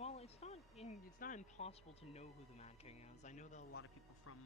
Well, it's not impossible to know who the Mad King is. I know that a lot of people from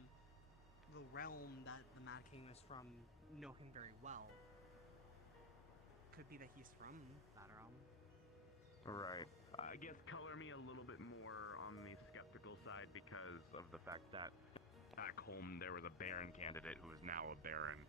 the realm that the Mad King is from know him very well. Could be that he's from that realm. Right. I guess color me a little bit more on the skeptical side because of the fact that back home there was a Baron candidate who is now a Baron,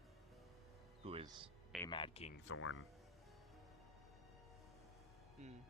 who is a Mad King Thorn. Hmm.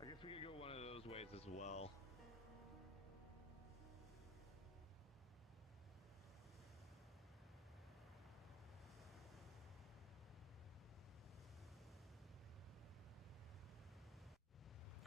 I guess we could go one of those ways as well.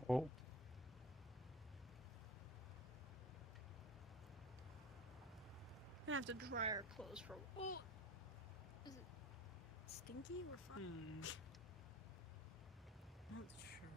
Oh. Gonna have to dry our clothes for. Oh, is it stinky? We're fine. Not sure.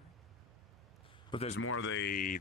But there's more of the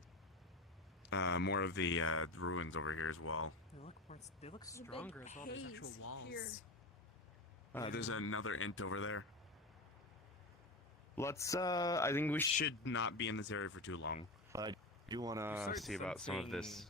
ruins over here as well. They look There's a big stronger as well. There's actual haze walls. here. There's another int over there. Let's, I think we should not be in this area for too long. But I do want You to start see about some of this. sensing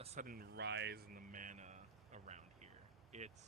a sudden rise in the mana around here. It's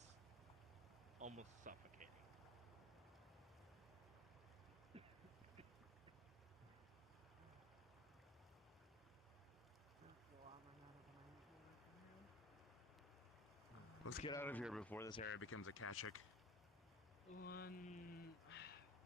almost suffocating. Let's get out of here before this area becomes a Akashic. I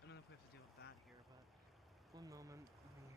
don't know if we have to deal with that here, but one moment. Let me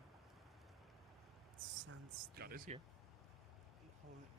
sense. God is here. Hold it.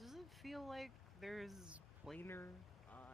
Does it feel like there's planar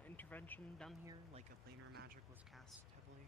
intervention done here? Like a planar magic was cast heavily?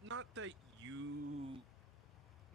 Not that you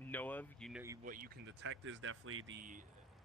know of. You know what you can detect is definitely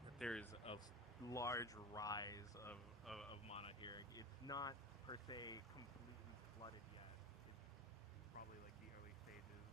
that there is a large rise of mana here. It's not per se completely flooded yet. It's probably like the early stages.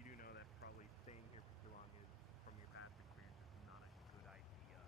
You do know that probably staying here for too long is, from your past experience, is not a good idea.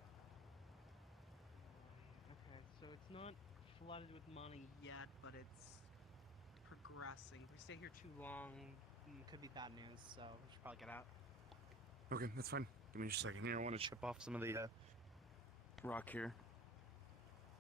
Okay, so it's not flooded with money yet, but it's progressing. If we stay here too long, could be bad news, so we should probably get out. Okay, that's fine. Give me just a second here. I want to chip off some of the rock here.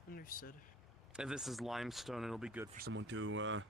Understood. If this is limestone, it'll be good for someone to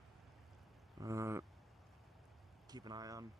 keep an eye on.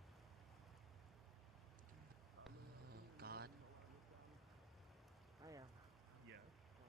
God. I am. Yeah,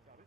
got it.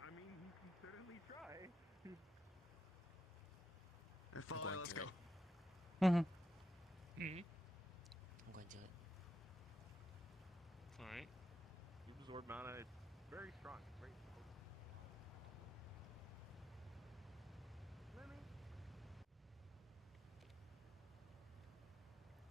I mean, you can certainly try. Falia, let's go. Mm-hmm. I'm going to it. All right. You absorb mana. It's very strong. It's very potent. Lemmy.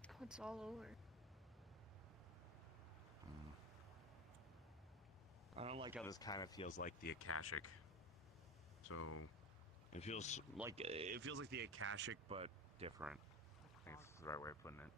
Oh, it's all over. I don't like how this kind of feels like the Akashic. So, it feels like the Akashic, but different. I think that's the right way of putting it.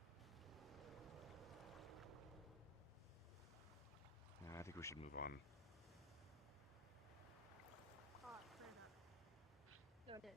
Yeah, I think we should move on. Oh, fair enough. No, it.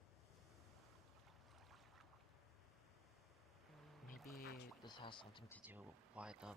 Maybe this has something to do with why the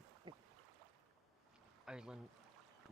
island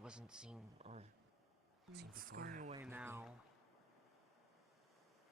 wasn't seen or seen It's before. going away maybe. now.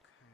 Okay.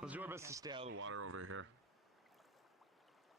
Let's do our best to stay out of the water over here.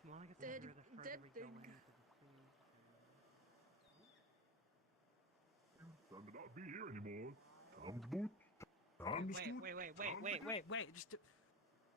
The mana gets Dead- heavier the further dead we go thing. into the sea. Time to not be here anymore. Time to boot. Time to scoot. Wait. Just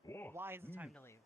What? why is it time to leave?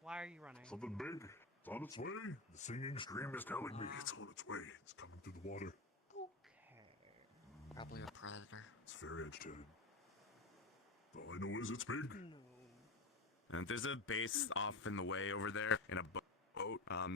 Why are you running? Something big. It's on its way. The singing stream is telling me it's on its way. It's coming through the water. Okay. Probably a predator. It's very agitated. All I know is it's big. No. And there's a base off in the way over there in a boat.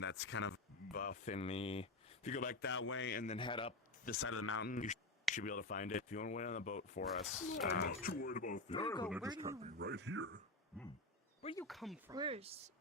That's kind of buff in the. If you go back that way and then head up the side of the mountain, you should be able to find it. If you want to wait on the boat for us. I'm not too worried about the Virgo, island. I where just do can't you- be right here. Where do you come from? Where's?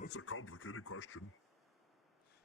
That's a complicated question.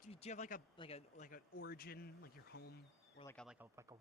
Do you have like an origin, like your home, or like a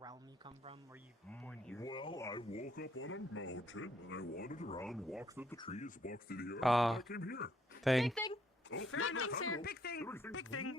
realm you come from, or you born here? Well, I woke up on a mountain and I wandered around, walked through the trees, walked through the earth, and I came here. Thing. Big thing! Oh, Fair yeah, enough, I sir. know. Big thing. Everything. Big thing.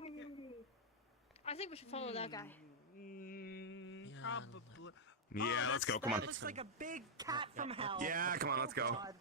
I think we should follow that guy. Yeah, Probably. Yeah, let's go. Come on. That looks like a big cat from hell. Yeah, come on, let's go. God.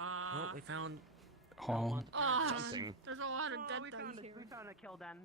Oh, we found. Oh. Something. There's a lot of dead we things here. found a kill den.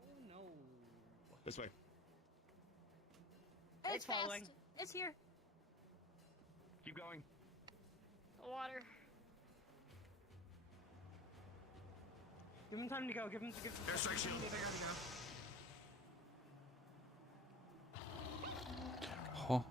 Oh no. This way. It's fast. following. It's here. Keep going. The water. Give him time to go. Give him. Airstrike shield. They gotta go. Oh.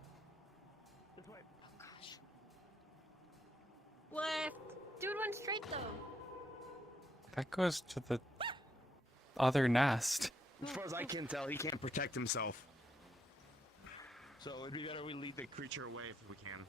This way. Oh gosh. Left. Dude went straight though. That goes to the other nest. As far as I can tell, he can't protect himself. So it'd be better we lead the creature away if we can.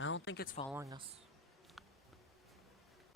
I don't think it's following us.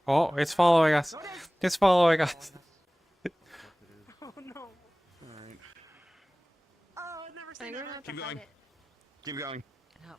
Oh, it's following us. It's following us. Oh no. Alright. Oh, I've never I seen don't that. have to Keep fight going. it. Keep going. No.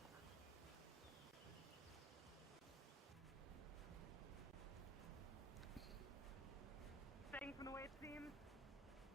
way it seems.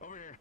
Over here.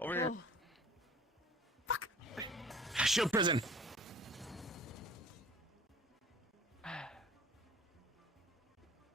Over here. Oh, Shield prison.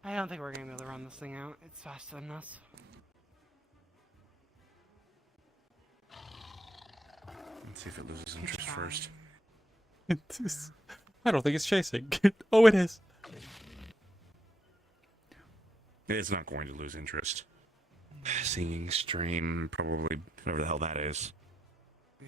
I don't think we're gonna be able to run this thing out. It's faster than us. Let's see if it loses interest first. I don't think it's chasing. Oh, it is. It's not going to lose interest. Singing stream, probably whatever the hell that is. Yeah.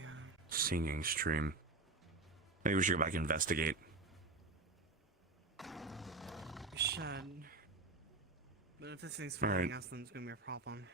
Singing stream. Maybe we should go back and investigate. We should. But if this thing's All right. following us, then it's gonna be a problem.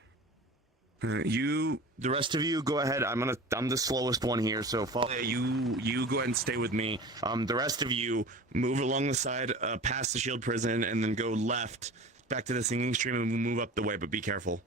The rest of you, go ahead. I'm the slowest one here, so Falia, you go ahead and stay with me. The rest of you move along the side, past the shield prison, and then go left back to the singing stream, and we'll move up the way. But be careful.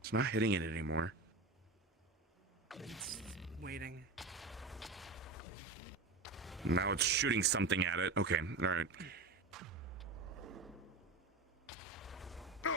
It's not hitting it anymore. It's waiting. Now it's shooting something at it. Okay, all right.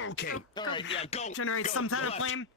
Okay, all right, yeah, go. Generate go, some kind go of left. flame.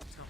Let's go.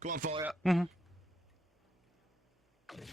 Go on, Falia. Mm-hmm.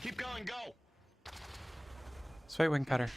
Keep going, go. Sweet wing cutter.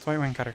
Sweet wing cutter.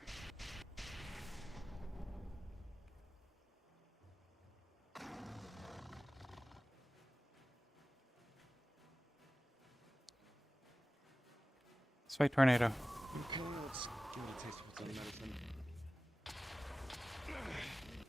Sweet tornado. Okay, let's give it a taste of its own medicine.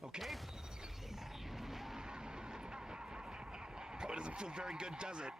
Okay. Probably doesn't feel very good, does it?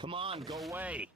Come on, go away.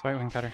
Sweet wing cutter.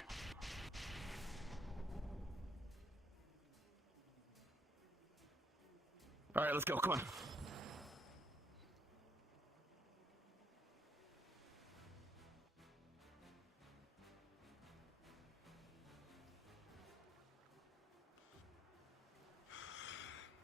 All right, let's go. Come on.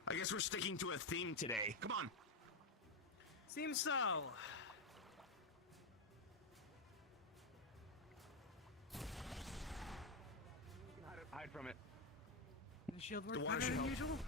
I guess we're sticking to a theme today. Come on. Seems so. Hide from it. The shield work The water better should than help. usual?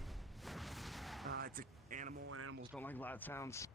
It's an animal, and animals don't like loud sounds.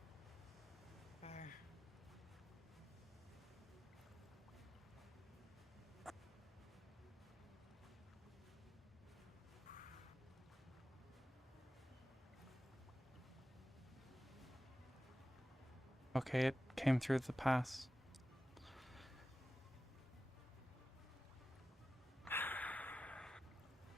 Okay, it came through the pass.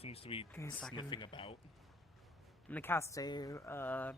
Seems to be Give me a second. sniffing about. I'm gonna cast a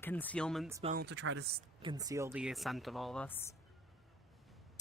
concealment spell to try to conceal the scent of all of us.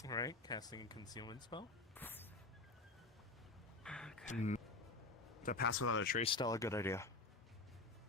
Alright, casting a concealment spell. The pass without a trace, still a good idea.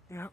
Yeah.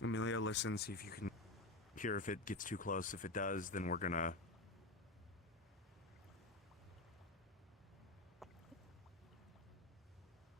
Amelia, listen, see if you can hear if it gets too close. If it does, then we're gonna...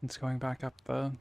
It's going back up the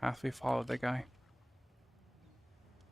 path we followed the guy.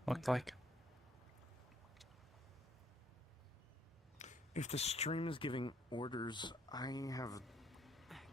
Looked like. If the stream is giving orders, I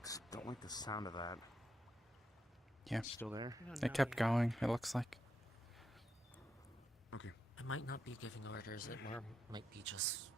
just don't like the sound of that. Yeah. It's still there? I don't It know kept yet. going, it looks like. Okay. It might not be giving orders, it more might be just,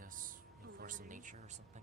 yes, a force of nature or something.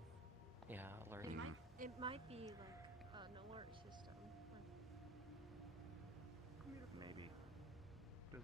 Yeah, alerting. it might be like an alert system. Maybe. Does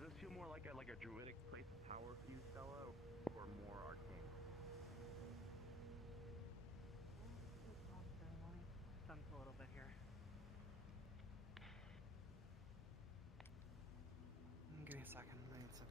this feel more like a druidic place of power for you, Stella, or more arcane? Sense a little bit here. Give me a second. I need to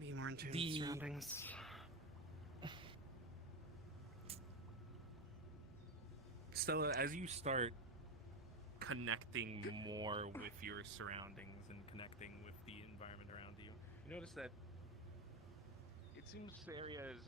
Be more in tune with The- surroundings. Stella, as you start connecting more with your surroundings and connecting with the environment around you, you notice that it seems this area is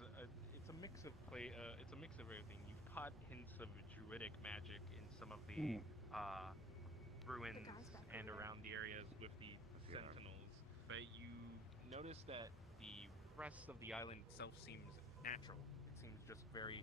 it's a mix of it's a mix of everything. You've caught hints of druidic magic in some of the ruins guy's back and over there. around the areas with the sentinels, but you notice that the rest of the island itself seems natural. It seems just very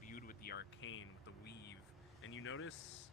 imbued with the arcane, with the weave, and you notice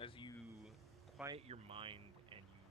as you quiet your mind and you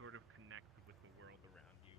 sort of connect with the world around you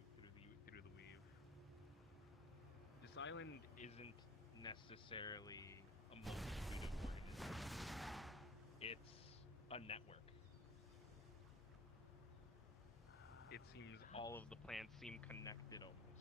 through the weave. This island isn't necessarily a multitude of organisms. It's a network. It seems all of the plants seem connected almost.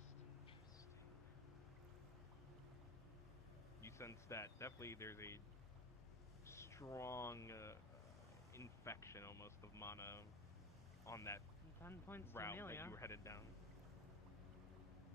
You sense that definitely there's a strong infection almost of mana on that 10 points to route that Amelia. you were headed down.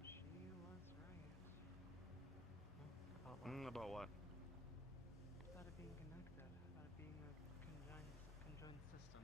She was right. About what? About what? About it being connected. About it being a conjoined system.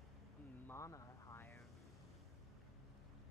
It's a mana hive.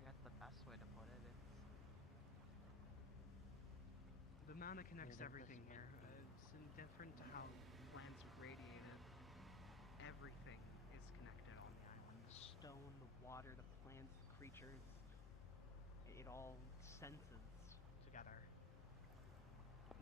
That's the best way to put it. It's the mana connects Maybe everything this here. It's indifferent to how plants are radiated. Everything is connected on the island. The stone, the water, the plants, the creatures. It all senses together.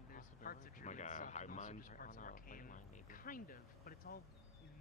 There's parts of Possibility. Like druid a stuff hive and also mind? just parts of On a arcane. ley line, maybe. Kind of, but it's all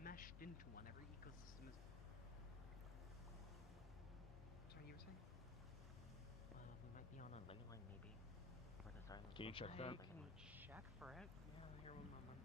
meshed into one. Every ecosystem is. Sorry, you were saying? We might be on a ley line, maybe. For this island. Can you check I that? can check for it. Yeah, here one moment.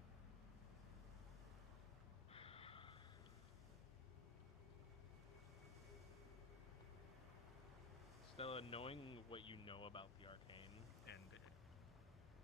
Stella, knowing what you know about the arcane and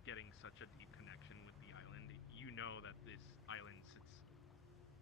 getting such a deep connection with the island, you know that this island sits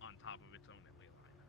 on top of its own ley line.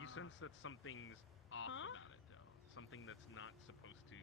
You sense that something's off Huh? about it, though. Something that's not supposed to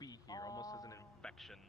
be here, almost as an infection.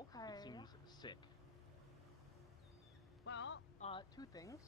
Okay. It seems sick. Well, two things.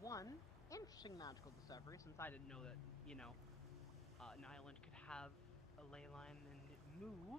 One, interesting magical discovery, since I didn't know that, an island could have a ley line and it move.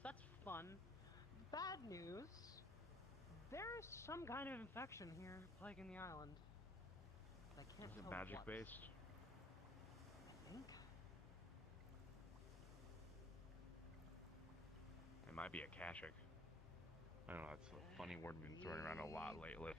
So that's fun. Bad news. There's some kind of infection here plaguing the island. But I can't Is it tell magic what. based? I think. It might be a Kashik. I don't know, that's a funny word we've been throwing around a lot lately.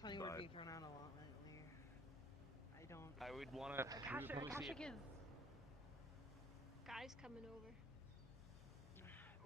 Funny word But- being thrown around a lot lately. I don't. I would want to Akashic is. Guys coming over.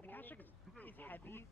Akashic is heavy.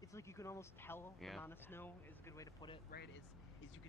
It's like you can almost tell the Yeah. mana snow is a good way to put it, right? Is you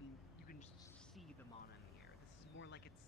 can just see the mana in the air. This is more like it's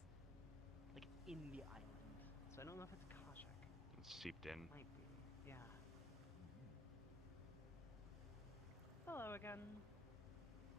in the island. So I don't know if it's Akashic. It's seeped in. Might be. Yeah. Hello again.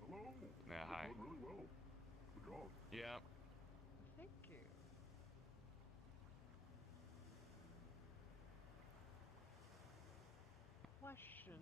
Hello. Yeah, hi. You're doing really well. Good job. Yeah. Thank you. Question.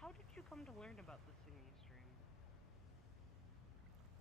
How did you come to learn about the singing stream?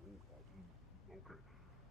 Oh, okay.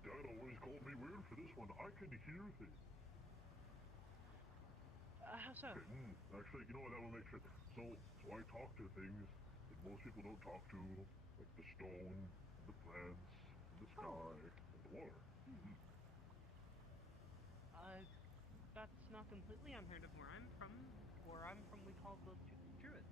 Dad always called me weird for this one. I can hear things. How so? Okay, actually, you know what? That will make sense. So I talk to things that most people don't talk to, like the stone, the plants, the sky, and the water. That's not completely unheard of where I'm from. Where I'm from, we call the druids.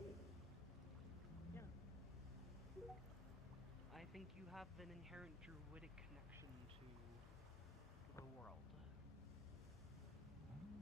Oh, Yeah. I think you have an inherent druidic connection to the world.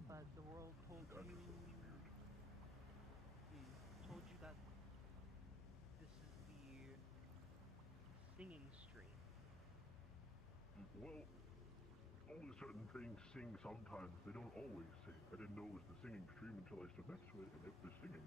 But the world told that you... just sounds weird. told you that this is the singing stream. Well, only certain things sing sometimes. They don't always sing. I didn't know it was the singing stream until I stood next to it, and it was singing.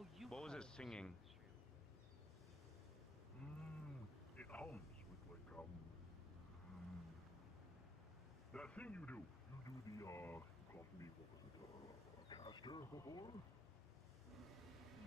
Oh, you. What was it singing? It hums with like that thing you do. You do the you called me what was it? A caster before?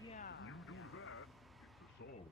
Yeah. You do that. It's a song.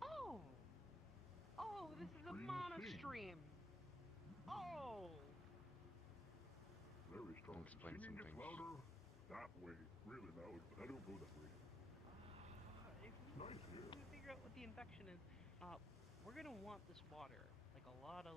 Oh. Oh, this is a Stream mono sing. stream. Oh. Very strong. Explain Singing some gets things. louder that way, really loud, but I don't go that way. If we, Nice, yeah. if we figure out what the infection is, we're gonna want this water. Like a lot of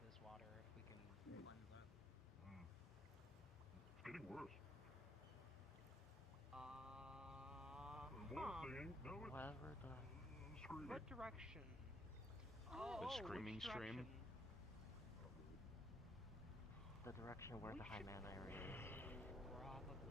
this water if we can cleanse that. It's getting worse. More singing. Now it's Whatever the. screaming. What direction? The Oh, screaming which stream? direction? The direction where the high mana area is.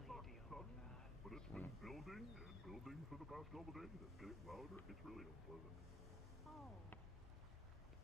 Probably deal with that. But it's been building and building for the past couple days. It's getting louder. It's really unpleasant. Oh.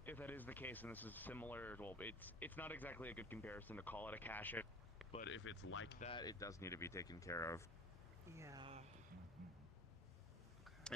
If that is the case, and this is similar, well, it's not exactly a good comparison to call it a cache, but if it's like that, it does need to be taken care of. Yeah.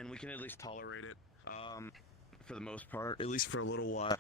And we can at least tolerate it, for the most part, at least for a little while.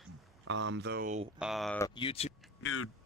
Though, you two,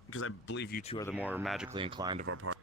because I believe you two are the more magically inclined of our party,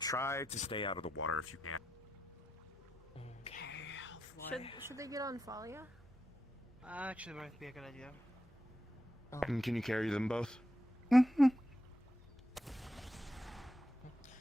try to stay out of the water if you can. Okay, I'll fly. Should they get on Falia? Actually, that might be a good idea. And can you carry them both? Mm-hmm.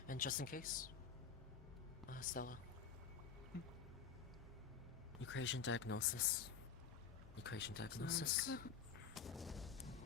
And just in case, Stella. Equation diagnosis. Equation diagnosis.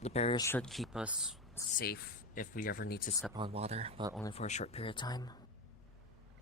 The barrier should keep us safe if we ever need to step on water, but only for a short period of time.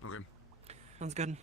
Okay. Sounds good.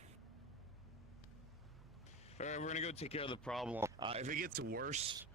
Alright, we're gonna go take care of the problem. If it gets worse,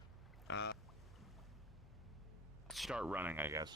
start running, I guess.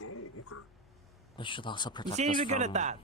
Oh, okay. This should also You protect seem us even from, good at that.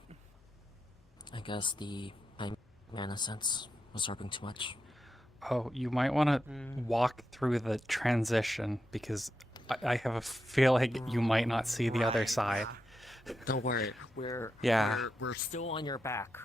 I guess, the high mana sense absorbing too much. Oh, you might want to walk through the transition because I have a feeling you might not see the other Right, side. yeah. Don't worry, we're still on your back.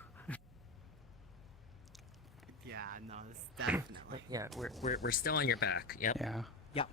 Yeah, no, it's definitely. Yeah, we're still on your back. Yep. Yeah.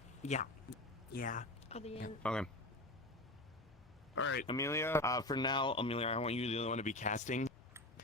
Yeah. At the end. Okay. Alright, Amelia, for now, Amelia, I want you the only one to be casting.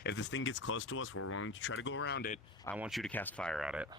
If this thing gets close to us, we're going to try to go around it. I want you to cast fire at it.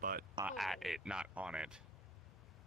But, at it, not on it.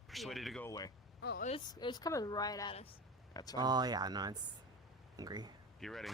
Persuade it to go away. Oh, it's coming right at us. That's fine. Oh yeah, no, it's angry. Get ready.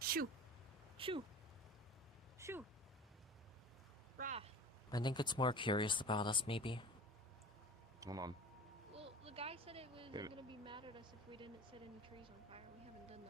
Shoo, shoo, shoo. Rah. I think it's more curious about us, maybe. Hold on. Well, the guy said it was Yeah. gonna be mad at us if we didn't set any trees on fire. We haven't done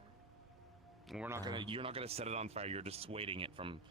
that. We're not gonna. You're not gonna set it on fire. You're dissuading it from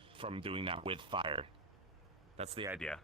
doing that with fire. That's the idea.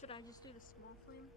Should I just do the small flame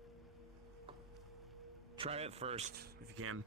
Try it first if you can.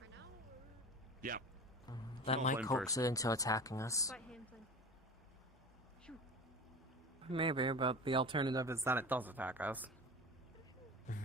right now, or Yeah. That Small might flame coax first. it into attacking us. fight hand flame? Shoo. Maybe, but the alternative is that it does attack us. Please,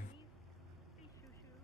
shoo shoo.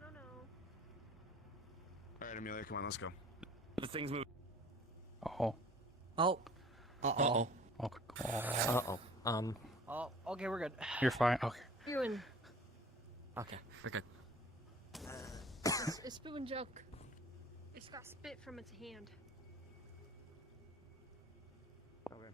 No, no. All right, Amelia, come on, let's go. The thing's moving. Oh. Oh. Uh-oh. Okay. Uh-oh. Oh, okay, we're good. You're fine. Okay. Spewing. Okay, we're good. It's spewing junk. It's got spit from its hand. Okay.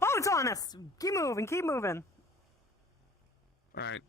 Oh, it's on us! Keep moving, keep moving. All right.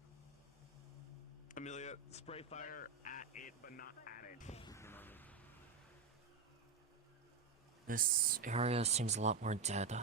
Amelia, spray fire at it, but not at it. This area seems a lot more dead.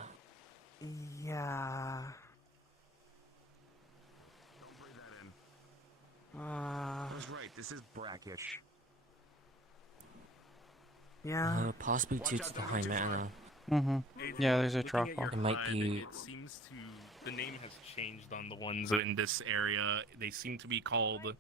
Yeah. Don't breathe that in. That's right. This is brackish. Yeah. Possibly Watch due out, to the don't high go too far. mana. Mm-hmm. Yeah, there's a Looking drop at your off. It might HUD, be- It seems to. The name has changed on the ones in this area. They seem to be called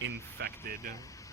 infected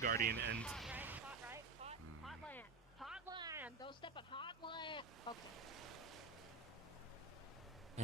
guardian and. Hot right? Hot land. Hot land. Don't step on hot land. Okay.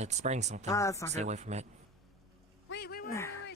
It's spraying something. That's not Stay good. away from it. Wait.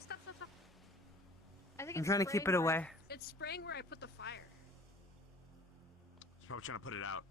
Stop. I think I'm it's trying to keep it spraying away. It's It's spraying where I put the fire. He's probably trying to put it out.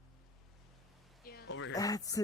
Yeah. Over here. It's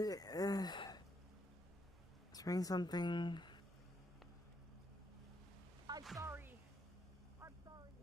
spraying something. I'm sorry. I'm sorry.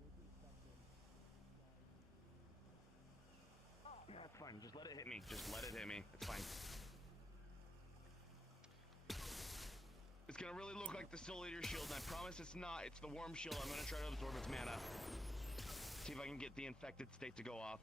Yeah, it's fine. Just let it hit me. Just let it hit me. It's fine. It's gonna really look like the Soul Eater shield, and I promise it's not. It's the Worm shield. I'm gonna try to absorb its mana. See if I can get the infected state to go off.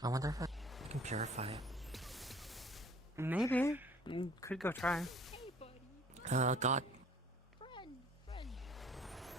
I wonder if I can purify it. Maybe. You could go try. Hey, buddy. God. Friend.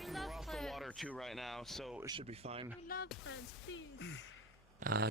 We We're love off plants. the water too right now, so it should be fine. We love plants, please.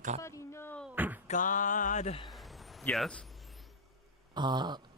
God. Buddy, no. God. Yes.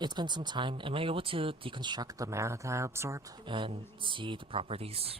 It's been some time. Am I able to deconstruct the mana that I absorbed and see the properties?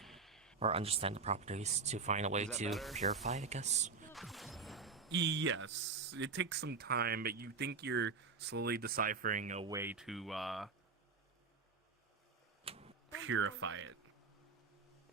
Or understand the properties to find a way Is that to better? purify, I guess? Yes. It takes some time, but you think you're slowly deciphering a way to purify it.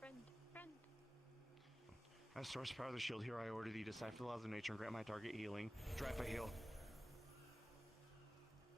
Friend. As source power of the shield, here I order thee decipher the laws of nature and grant my target healing. Try if I heal.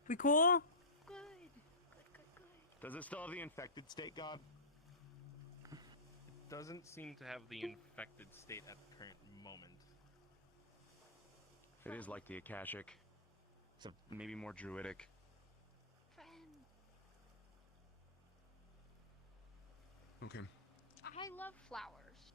We cool? Good. Does it still have the infected state, God? It doesn't seem to have the infected state at the current moment. It is like the Akashic, except maybe more druidic. Friend. Okay. I love flowers.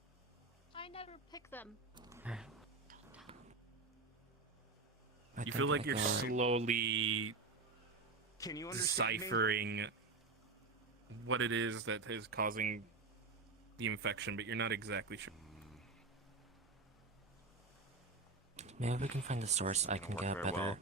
I never pick them. You feel like you're slowly Can you understand me? deciphering what it is that is causing the infection, but you're not exactly sure. Maybe we can find the source. I can Work get a very better well.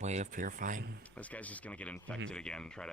way of purifying. This guy's just gonna get infected again. Try to.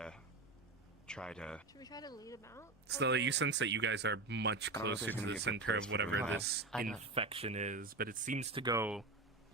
Should we try to lead him out? Stella, you sense that you guys are much I don't know if closer there's to gonna the be a good center place of for whatever them. this I know. infection is, but it seems to go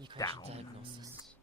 Equation Down. diagnosis.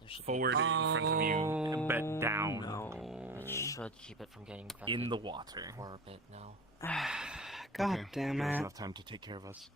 There should forward in front of you, but down No. Be, it should keep it from getting infected in the water. for a bit now. God Okay, damn give us it. enough time to take care of us.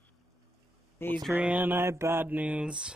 Adrian, I have bad news.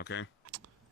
Okay.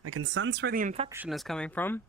I can sense where the infection is coming from,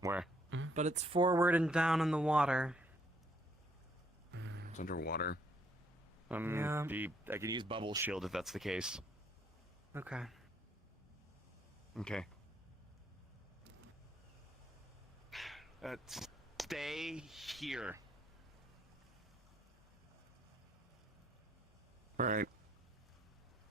Where? but it's forward and down in the water. It's underwater. Yeah. I can use bubble shield if that's the case. Okay. Okay. Stay here. All right.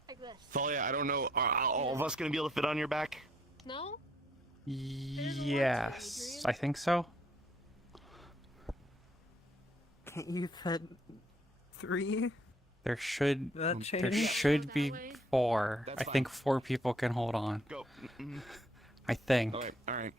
Like this. Thalia, I don't know. Are all of us gonna be able to fit on your back? No? Yes, I think so. Can't you fit 3? There should That there change? should That be way? 4. That's I think fine. 4 people can hold on. Go. I think. All right.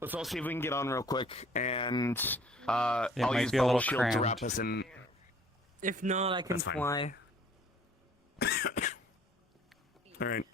Let's all see if we can get on real quick, and It I'll might use be a bubble little shield to crammed. wrap us in. If not, I can That's fine. fly. All right.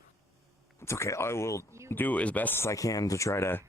It's okay. I will do as best as I can to try to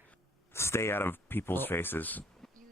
stay out of people's faces. You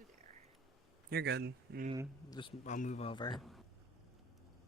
there. You're good. I'll move over.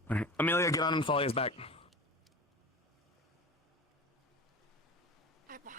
All right. Amelia, get on and Thalia's back. Bye-bye.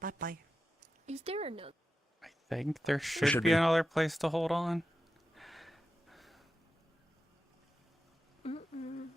Bye-bye. Is there another? I think there should, should be be. another place to hold on. Mm-mm.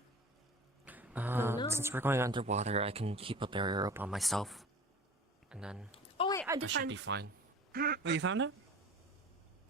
no. Since we're going underwater, I can keep a barrier up on myself. And then Oh wait, I I should defined. be fine. Oh, you found it?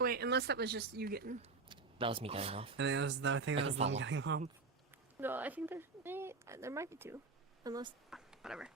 Wait, unless that was just you getting. That was me getting off. I think that was, I think I that was can them follow. getting off. No, I think there might be 2, unless whatever.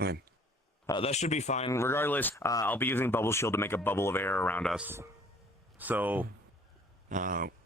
Okay. That should be fine. Regardless, I'll be using bubble shield to make a bubble of air around us. So,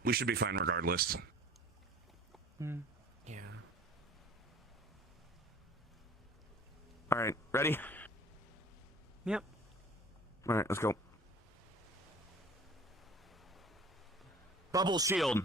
we should be fine regardless. Yeah. All right, ready? Yep. All right, let's go. Bubble shield.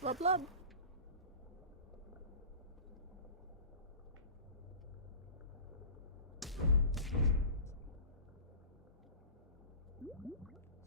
Blub blub.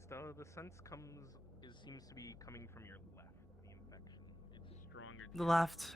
Stella, the sense seems to be coming from your left. The infection. It's stronger. To The your left.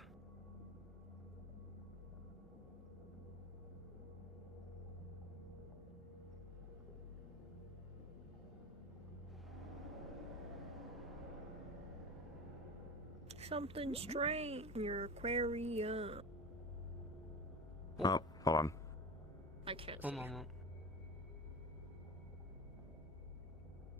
Something strange in your aquarium. Oh, hold on. I can't. One see. moment.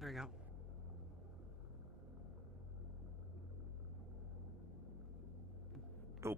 There we go. Oh,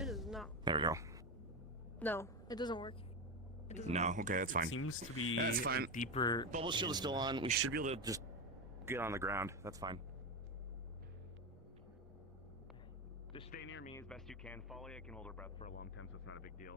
It is not. there we go. No, it doesn't work. It doesn't No, work. okay, that's fine. Seems to be That's fine. deeper. Bubble shield is still on. We should be able to just get on the ground. That's fine. Just stay near me as best you can. Falia can hold her breath for a long time, so it's not a big deal.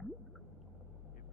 It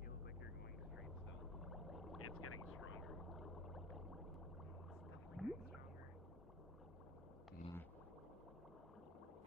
feels like you're going straight still. It's getting stronger. It's definitely getting stronger.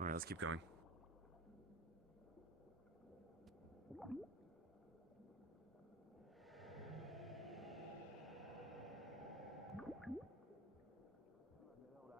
Alright, let's keep going.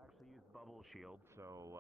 Actually use bubble shield, so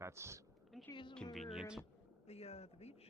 that's Didn't you use it convenient. when we were in the beach?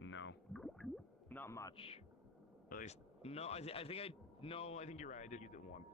No, not much. At least, no. I think you're right. I did use it once.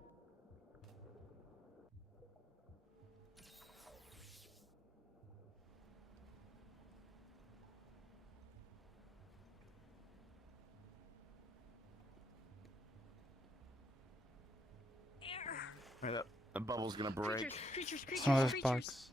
Right, the bubble's gonna break. Creatures, Some of those bugs.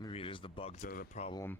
Maybe it is the bugs that are the problem.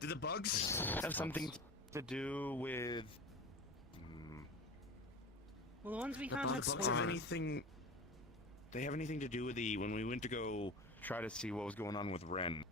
Do the bugs have something to do with? Well, the ones we The found had bugs Bugs have spores. anything? They have anything to do with when we went to go try to see what was going on with Ren?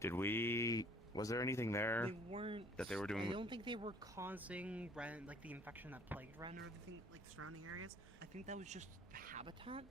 Did we? Was there anything there? They weren't. that they were doing I with- don't think they were causing Ren, like the infection that plagued Ren or everything, like surrounding areas. I think that was just habitat.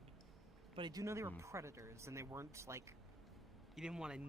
But I do know they were predators, and they weren't like. You didn't want to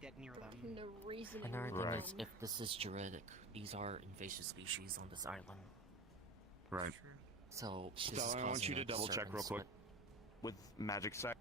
get near them. No reason. Another thing Right. is, if this is genetic, these are invasive species on this island. Right. True. So this is Stella, I want causing you to a double check real disturbance, quick with magic sight.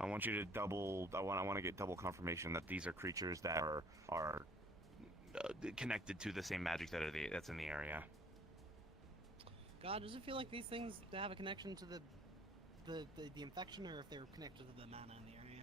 I want you to double. I want to get double confirmation that these are creatures that are connected to the same magic that's in the area. God, does it feel like these things have a connection to the infection, or if they're connected to the mana in the area?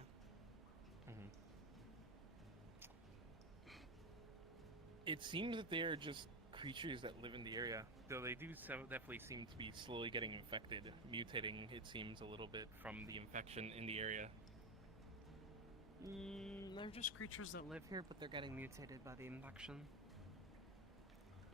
It seems that they're just creatures that live in the area, though they do definitely seem to be slowly getting infected, mutating. It seems a little bit from the infection in the area. They're just creatures that live here, but they're getting mutated by the infection.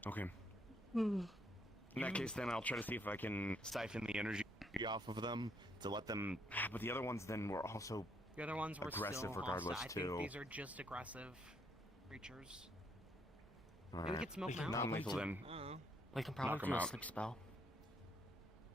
Okay. In that case, then I'll try to see if I can siphon the energy off of them to let them. But the other ones then were also. The other ones were Aggressive still regardless, hostile. I too. think these are just aggressive creatures. All Maybe we right. could smoke We can them out. Non-lethal then. I don't know. We can Knock probably 'em do a out. sleep spell.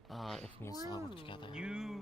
If me and Stella work together. You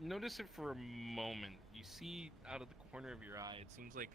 notice it for a moment. You see out of the corner of your eye, it seems like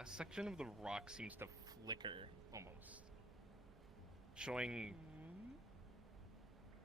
a section of the rock seems to flicker almost, showing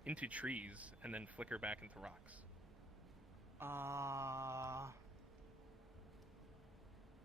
into trees and then flicker back into rocks.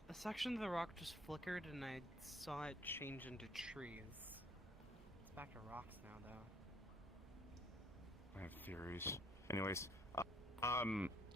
A section of the rock just flickered, and I saw it change into trees. It's back to rocks now, though. I have theories. Anyways,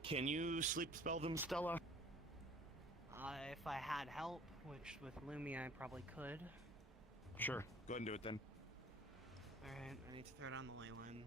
can you sleep spell them, Stella? If I had help, which with Lumi I probably could. Sure. Go ahead and do it then. Alright, I need to throw down the ley line.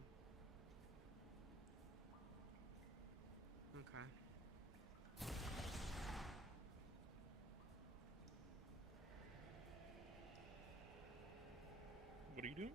Okay. What are you doing?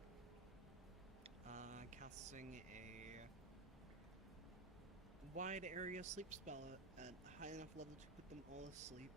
Casting a wide area sleep spell at a high enough level to put them all asleep.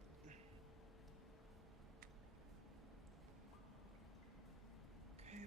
Okay.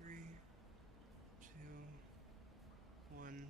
3, 2, 1.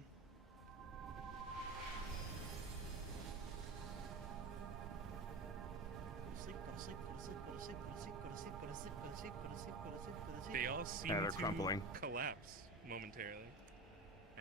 Sleep, go to sleep, go to sleep, go to sleep, go to sleep, go to sleep, go to sleep, go to sleep, go to sleep, go to sleep, go to sleep. They all seem Yeah, they're to crumpling. collapse momentarily,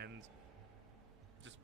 and just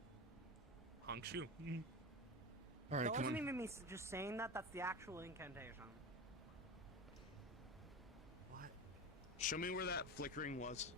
honk shoe. All right, That come wasn't on. even me just saying that. That's the actual incantation. What? Show me where that flickering was.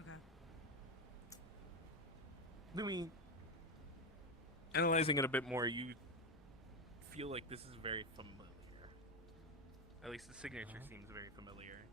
Okay. Lumi, analyzing it a bit more, you feel like this is very familiar. At least the signature seems very familiar.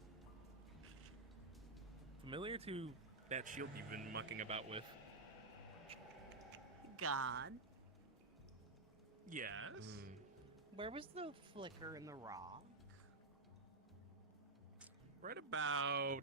Familiar to that shield you've been mucking about with. God. Yes. Where was the flicker in the rock? Right about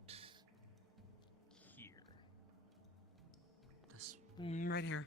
here. This. Right here.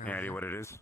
Any idea what it is?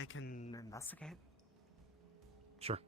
I can investigate. Sure.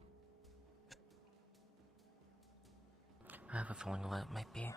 I have a feeling what it might be.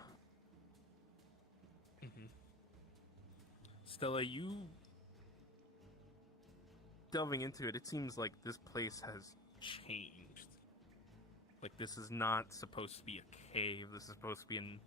Stella, you delving into it, it seems like this place has changed. Like this is not supposed to be a cave. This is supposed to be an...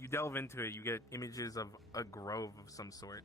You delve into it, you get images of a grove of some sort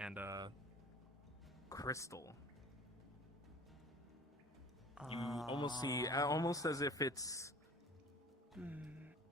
and a crystal. You almost see, almost as if it's,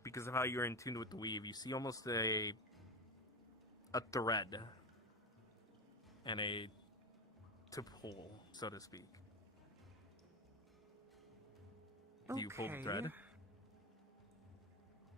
because of how you're in tune with the weave, you see almost a thread and a to pull, so to speak. Do you pull the thread?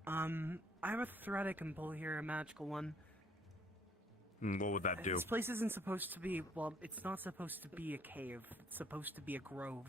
I have a thread I can pull here, a magical one. What would that do? This place isn't supposed to be, well, it's not supposed to be a cave. It's supposed to be a grove.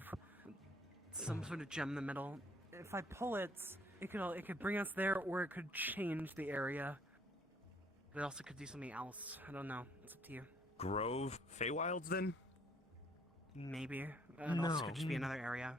Some sort of gem in the middle. If I pull it, it could bring us there, or it could change the area. But it also could do something else. I don't know. It's up to you. Grove? Feywilds, then? Maybe. It also could just be another area.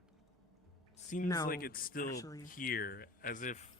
Seems No, like it's still actually. here, as if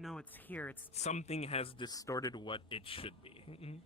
No, it's here. It's something has distorted what it should be.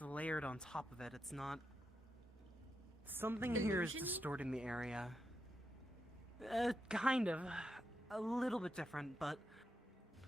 layered on top of it. It's not... Something here is Illusion? distorting the area. Kind of. A little bit different, but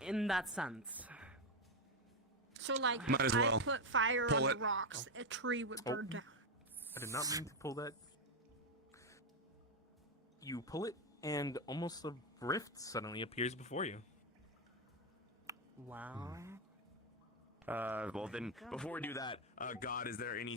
in that sense. So, like, Might as if well. I put fire Pull on it. the rocks, a tree would burn down. I did not mean to pull that. You pull it, and almost a rift suddenly appears before you. Wow. Well then, before we do that, God, is there any,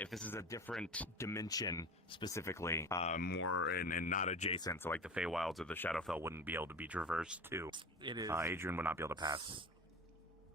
if this is a different dimension, specifically, more, and not adjacent, so like the Feywilds or the Shadowfell wouldn't be able to be traversed to, It is Adrian would not be able to pass.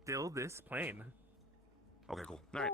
still this plane. Okay, cool. Alright,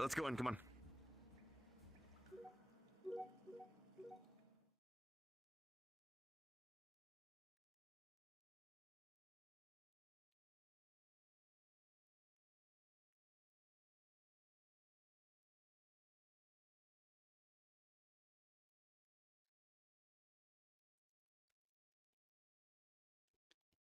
let's go in, come on.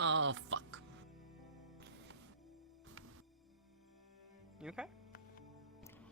Oh, fuck. You okay?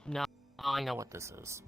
No, I know what this is.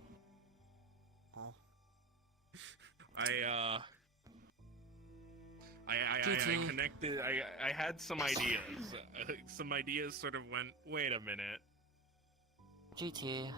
I GT. connected. I had some ideas. Some ideas sort of went. Wait a minute. GT,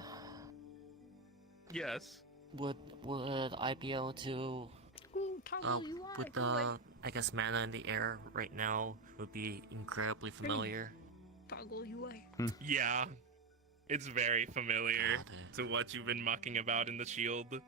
Yes. would I be able to Ooh, Kyle, Oh. you with the, I guess, mana in the air right now would be incredibly familiar. Toggle UI. Yeah, it's very familiar Got it. to what you've been mucking about in the shield.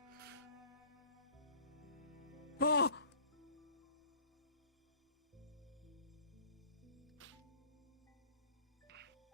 Oh!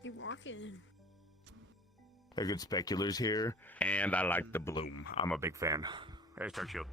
You walking? A good specular's here, and I like the bloom. I'm a big fan. Hey, start shield.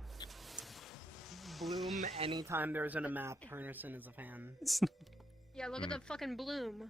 Bloom anytime there's in a map. Hernerson is a fan. Yeah, look at the fucking bloom.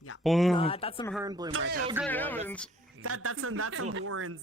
Yeah. Bloom. That's some Hern Bloom right there. Oh, That's some great Warren- heavens! That's some Warren's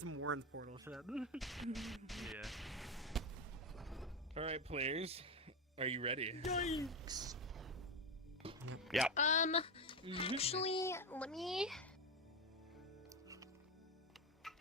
some Warren's portal shit. Yeah. All right, players, are you ready? Yikes. Yeah. Actually, let me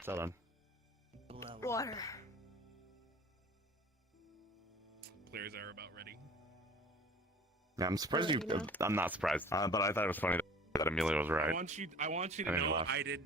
So done. water. Players are about ready. Yeah, I'm surprised I'll you. let you know. I'm not surprised, but I thought it was funny that Amelia was I right. want you to I made you know laugh. I did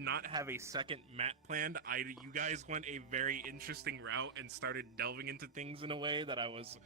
not have a second map planned. You guys went a very interesting route and started delving into things in a way that I was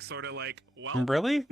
sort of like, well, Really?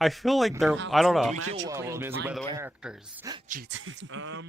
I feel like they're. I don't know. Do we kill world music, by the way? Characters. GT. I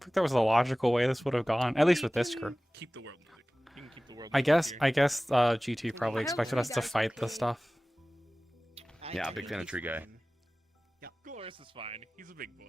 think there was a logical way this would have gone. At least with this crew. keep the world music. You can keep the world I music guess. here. I guess GT probably I hope expected you us to guys fight okay. this stuff. Yeah, big fan of Tree Guy. Glorious is fine. He's a big boy.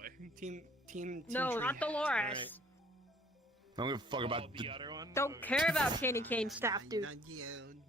Team. No, tree. not Dolores. Alright. I don't give a fuck about Oh, the. the other one. Don't Okay. care about candy cane staff, dude. Yeah,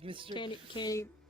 Mr.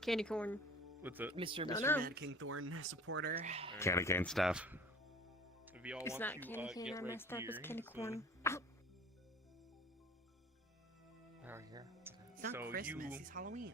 Candy corn. What's it? Mr. No, Mr. no. Mad King Thorn supporter. Candy cane stuff. If y'all It's want not to, candy cane. get I right messed up. It's here, candy so- corn. Where are we here? It's not So Christmas. you- It's Halloween.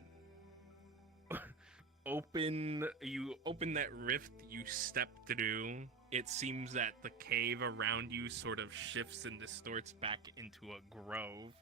You open that rift you step through. It seems that the cave around you sort of shifts and distorts back into a grove,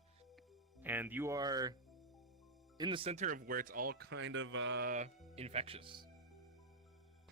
and you are in the center of where it's all kind of infectious.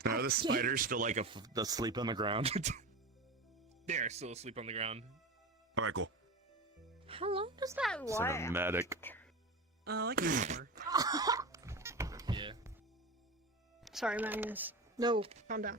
Are the spiders still like asleep on the ground? They're still asleep on the ground. All right, cool. How long does that last? Cinematic. Like an hour. Yeah. Sorry, Magnus. No, calm down.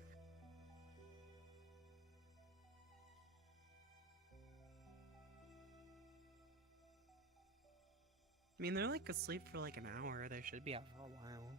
I mean, they're like asleep for like an hour. They should be out for a while.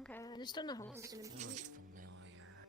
Okay, I just don't know how long it's gonna This be. feels familiar.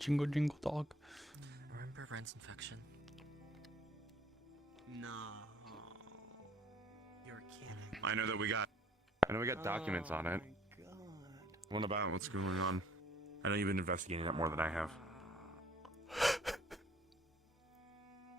Jingle jingle dog. Remember Ren's infection? No. You're kidding. I know we got documents on it. Oh my god. What about what's going on? I know you've been investigating that more than I have.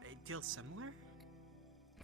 They deal similar?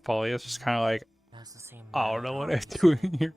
Falia's just kind of like, That's the same. I don't know what I'm doing here.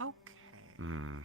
Okay. Hmm.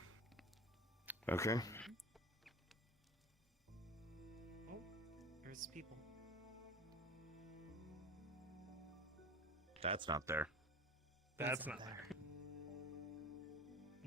Okay. Oh, there's people. That's not there. That's not there.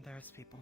There's people.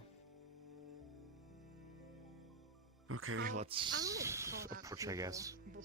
Okay, I let's wanna call out approach, I people, guess. but-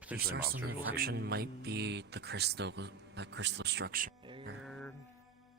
The Potentially source of the monsters. infection might be the crystal structure. They're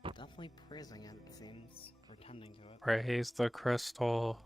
definitely praising it, it seems. Or tending to it. Praise the crystal.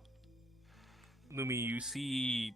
Lumi, you see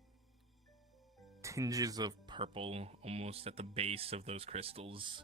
tinges of purple almost at the base of those crystals.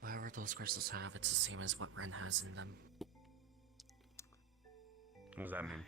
Whatever those crystals have, it's the same as what Ren has in them. What does that mean?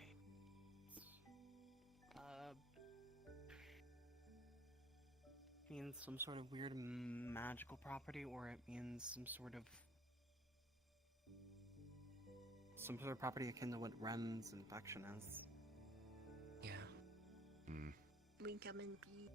Means some sort of weird magical property, or it means some sort of property akin to what Ren's infection is. Yeah. Hmm. We come in peace.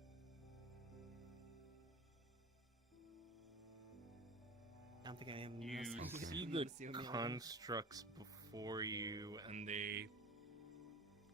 I don't think I am. You see the constructs before you, and they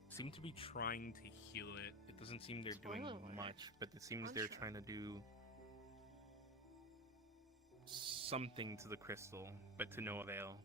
seem to be trying to heal it. It doesn't seem they're doing Spoiler alert. much, but it seems they're Construct. trying to do something to the crystal, but to no avail.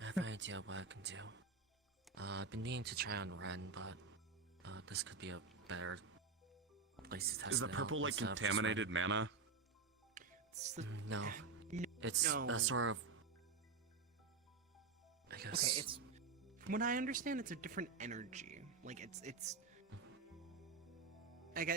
I have an idea what I can do. I've been needing to try on Ren, but this could be a better place to test Is the it out purple like instead of just contaminated mana? It's the, No. It's No. a sort of... I guess... okay, it's from what I understand, it's a different energy. Like it's.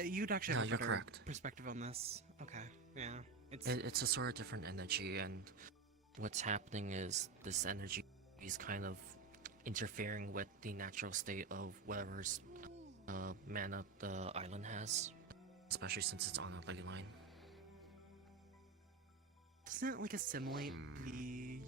You'd actually No, have a you're better correct. perspective on this. Okay, yeah, It's a sort of different energy, and what's happening is this energy is kind of interfering with the natural state of whatever's mana the island has, especially since it's on a ley line. Doesn't it like assimilate the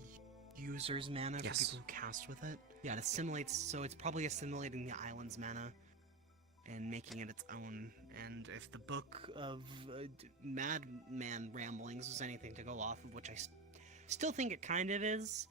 user's mana Yes. for people who cast with it? Yeah, it assimilates. So it's probably assimilating the island's mana and making it its own. And if the book of Madman Ramblings is anything to go off of, which I still think it kind of is,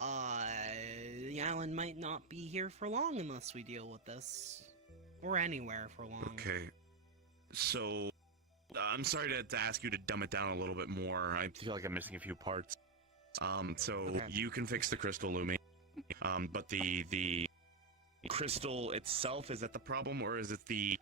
the island might not be here for long unless we deal with this, or anywhere for long. Okay. So, I'm sorry to ask you to dumb it down a little bit more. I feel like I'm missing a few parts. So Okay. you can fix the crystal, Lumi. But the crystal itself, is that the problem, or is it the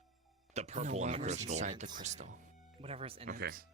purple in the whatever's crystal? inside the crystal. Whatever's in Okay. it.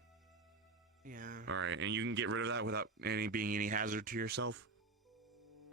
Yeah. All right, and you can get rid of that without being any hazard to yourself.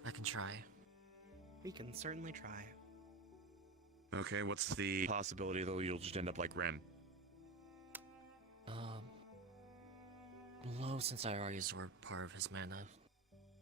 I can try. We can certainly try. Okay, what's the possibility though you'll just end up like Ren? Low, since I already absorbed part of his mana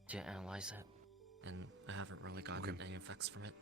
to analyze it, and I haven't really gotten Okay. any effects from it.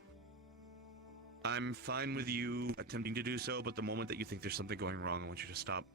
I'm fine with you attempting to do so, but the moment that you think there's something going wrong, I want you to stop.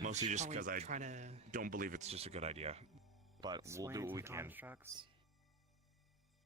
Mostly just Probably 'cause I try to Don't believe it's just a good idea, but we'll do sway what we from can. constructs.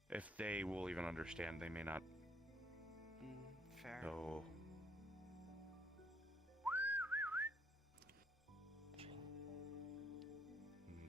If they will even understand, they may not. Fair. So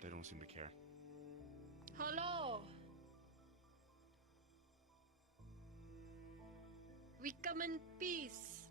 they don't seem to care. Hello. We come in peace.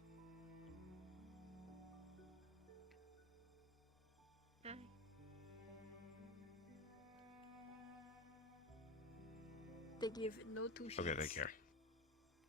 Hi. They give no two shits. Okay, they care.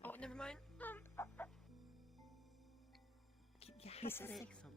Oh, never mind. Yeah, He said say it. something.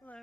Hello.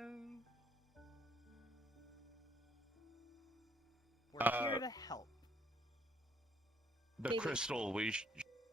We're here to help. The Maybe. crystal, we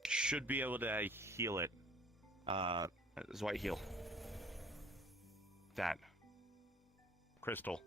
should be able to heal it. It's white heal. That. Crystal.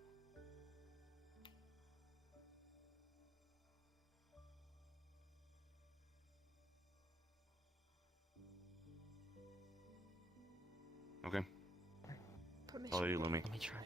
Okay. Permission. Follow you, Lumi. Let me try.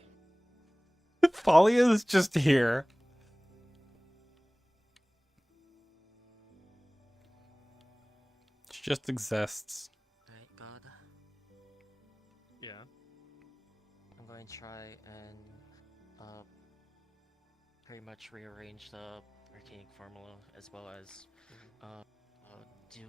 Falia is just here. She just exists. Alright, God. Yeah. I'm going to try and pretty much rearrange the arcanic formula as well as do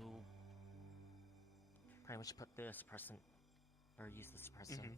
pretty much put the suppressant or use the suppressant.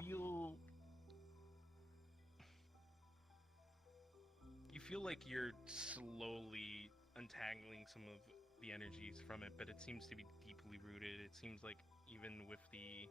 You feel like you're slowly untangling some of the energies from it, but it seems to be deeply rooted. It seems like even with the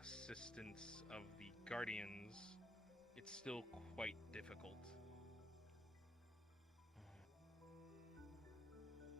assistance of the Guardians, it's still quite difficult.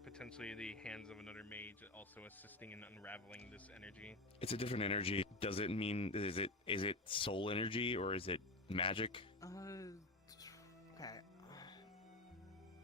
Potentially the hands of another mage also assisting in unraveling this energy. It's a different energy. Does it mean is it soul energy or is it magic? Okay.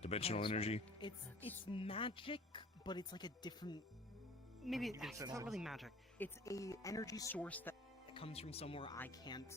Dimensional energy? It's magic, but it's like a different. Maybe You can it's sense not it. really magic. It's a energy source that comes from somewhere I can't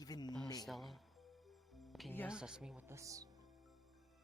even name. Stella, can you Yeah? assist me with this?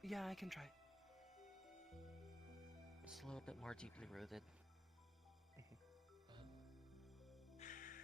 Yeah, I can try. It's a little bit more deeply rooted.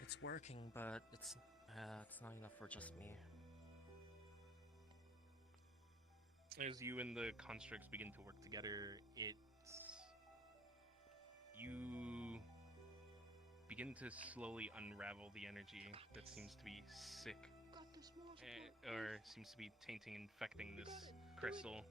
It's working, but it's not enough for just me. as you and the constructs begin to work together, you begin to slowly unravel the energy that seems to be sick, Got this monster. or seems to be tainting, infecting You this got it. Do it. crystal.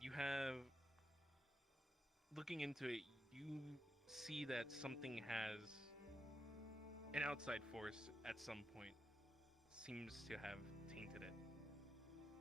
You have, looking into it, you see that something has, an outside force at some point seems to have tainted it.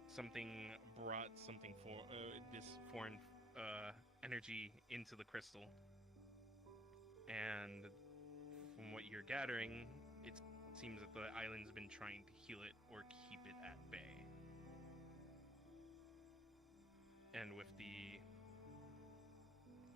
Something brought something for this foreign energy into the crystal, and from what you're gathering, it seems that the island's been trying to heal it or keep it at bay. And with the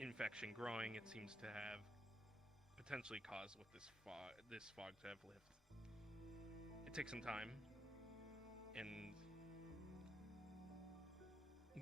infection growing, it seems to have potentially caused with this fog to have lifted. It takes some time,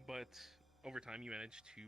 but over time you manage to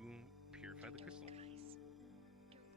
purify the crystal. Nice. Do it.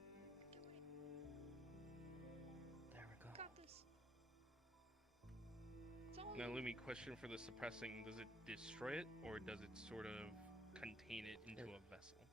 There we go. Got this. It's all Now, you. Lumi, question for the suppressing: does it destroy it, or does it sort of contain it into a vessel?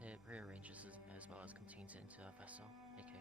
It rearranges it as well as contains it into a vessel, aka.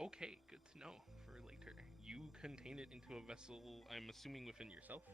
Okay, good to know for later. You contain it into a vessel, I'm assuming within yourself,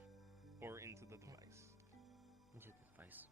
or into the device. Into the device.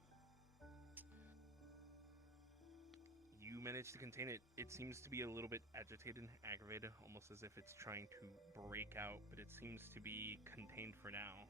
You manage to contain it. It seems to be a little bit agitated, aggravated, almost as if it's trying to break out, but it seems to be contained for now.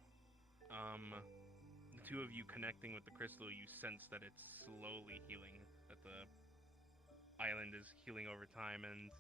The two of you connecting with the crystal, you sense that it's slowly healing, that the island is healing over time, and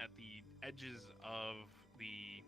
at the edges of the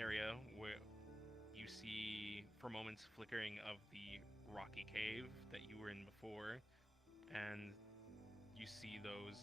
area where you see for moments flickering of the rocky cave that you were in before, and you see those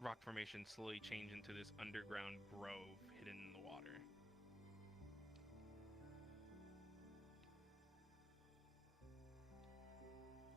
rock formations slowly change into this underground grove hidden in the water.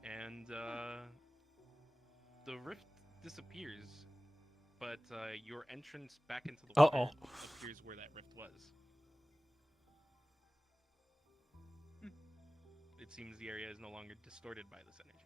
And the rift disappears, but your entrance back into the water appears where that rift was. It seems the area is no longer distorted by this energy.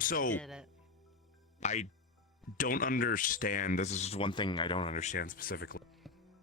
So, I don't understand. This is just one thing I don't understand specifically.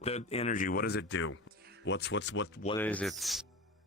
The energy, what does it do? What is its...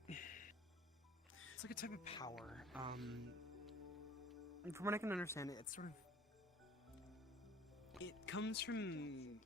It's like a type of power. And from what I can understand, it's sort of... It comes from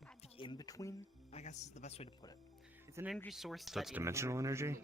the in-between, I guess is the best way to put it. It's an energy source So it's dimensional energy?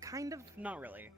Kind of, not really.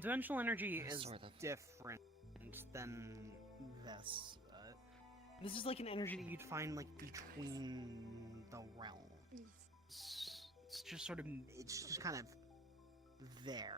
Dimensional energy is Sort of. different than this. This is like an energy that you'd find like between the realms. It's just sort of, it's just kind of there.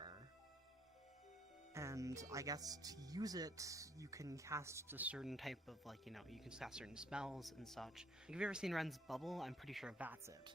And I guess to use it, you can cast a certain type of, like, you know, you can cast certain spells and such. Like, have you ever seen Ren's bubble? I'm pretty sure that's it.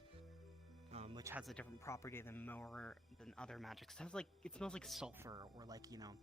Which has a different property than other magics. It has, like, it smells like sulfur or, like, you know,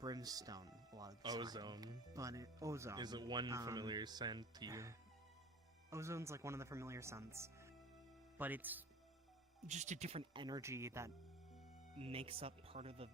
brimstone a lot of the time. Ozone. But ozone. Is it one familiar scent to you? Ozone's like one of the familiar scents. But it's just a different energy that makes up part of the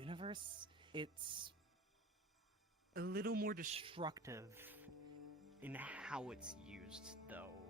universe. It's a little more destructive in how it's used, though.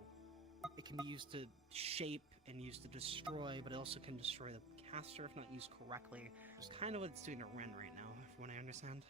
It can be used to shape and used to destroy, but it also can destroy the caster if not used correctly. It's kind of what it's doing to Ren right now, from what I understand.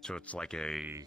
So it's like a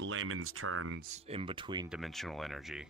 layman's terms in between dimensional energy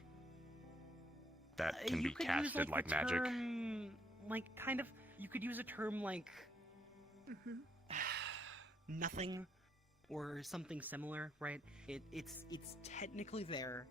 that can You be could casted use, like the magic. term, like, kind of, you could use a term like nothing or something similar, right? It's technically there,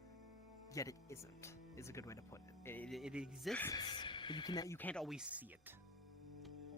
yet it isn't, is a good way to put it. It exists, but you can't always see it.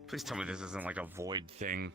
Please tell me this isn't like a void thing.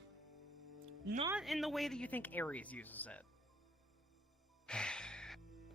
Not in the way that you think Ares uses it.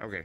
Okay.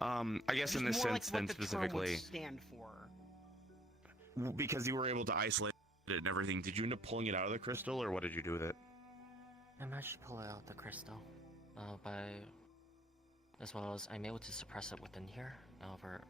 I guess in Just this more sense, like then what the term would specifically. stand for. because you were able to isolate it and everything, did you end up pulling it out of the crystal, or what did you do with it? I managed to pull it out the crystal, as well as I'm able to suppress it within here. However,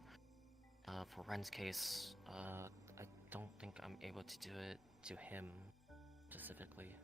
for Ren's case, I don't think I'm able to do it to him specifically.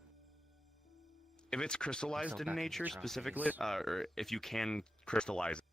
If it's crystallized So in back to nature the specifically, trophies. or if you can crystallize it,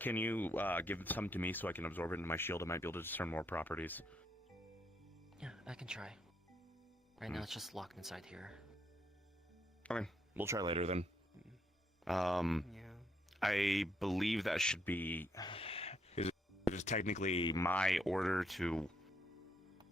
can you give some to me so I can absorb it into my shield? I might be able to discern more properties. Yeah, I can try. Right now it's just locked inside here. Okay, we'll try later then. Yeah. I believe that should be... It is technically my order to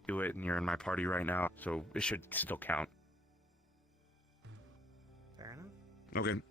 do it, and you're in my party right now, so it should still count. Fair enough. Okay,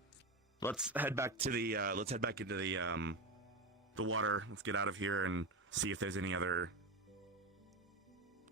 let's head back to the. Let's head back into the water. Let's get out of here and see if there's any other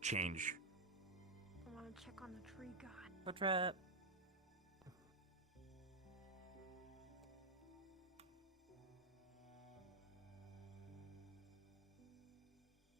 change. I want to check on the tree guy. What trap?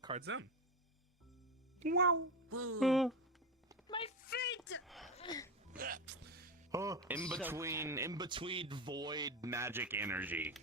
Card zone. My feet! In between void magic energy.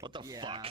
What the Yeah. fuck?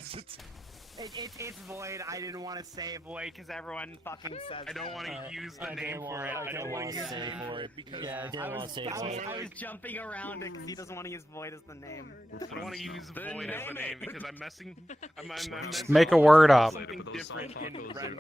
It's void. I didn't want to say void because everyone fucking says. I don't want to use the I name didn't for want- it. I I didn't don't want want to use to the say name for void. it because Yeah, I didn't I want to was, say I, was, void. I was jumping around it because he doesn't want to use void as the name. I don't want to use void as the name because I'm messing. I'm messing Make a word up. Something different in Ren's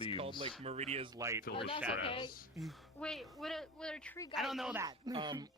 It's called like Meridia's Light or Oh, that's Shadows. okay. Wait, would a tree guy? I don't know that.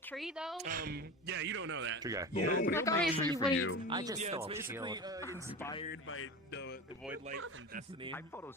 Tree though? Yeah, you don't know that. True guy. Yeah, Like, but obviously, tree for what do you. you I mean? just Yeah, stole it's a basically shield. inspired by the Void Light from Destiny. But, I was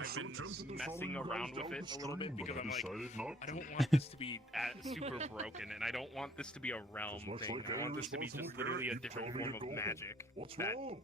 I've so been tempted to follow messing you around guys with down it the a little bit stream, because but I'm like, decided not I to. don't want this to be super broken, and I don't want this to be a realm As much thing. like I want any this to be just responsible literally a parent, you different tell me form to of go. magic. What's that wrong?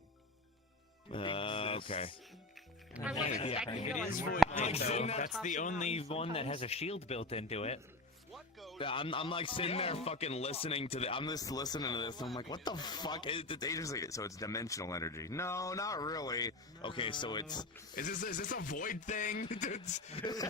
Okay. I wasn't Yeah, expecting you it to, is like, void walk light around though. and That's toss the around only one that has sometimes. a shield built into it. Yeah, I'm like sitting there fucking listening to I'm just listening to this. I'm like, what the fuck? So it's dimensional energy. No, not really. Okay, so is this a void thing?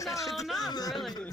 No, not really.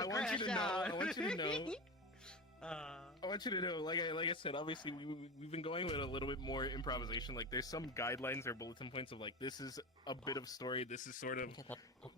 I want you to know. I want you to know. Uh, I want you to know, like I said, obviously we've been going with a little bit more improvisation. Like there's some guidelines or bulletin points of like this is a bit of story. This is sort of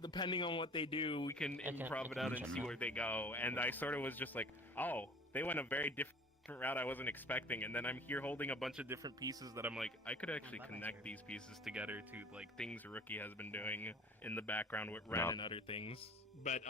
depending on what they do, we can improv it out and see where they go. And I sort of was just like, oh, they went a very different route I wasn't expecting. And then I'm here holding a bunch of different pieces that I'm like, I could actually connect these pieces together to like things Rookie has been doing in the background with Ren and other things. But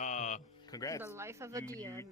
congrats. The life of a You- DM.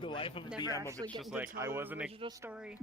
The life of a Never DM of actually it's just getting to like tell I the wasn't. original story.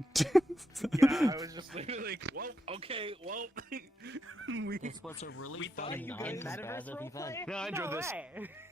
Yeah, I was just literally like, well, okay, well, This was a really we thought fun you non guys- competitive event. No, I enjoyed this.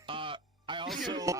I also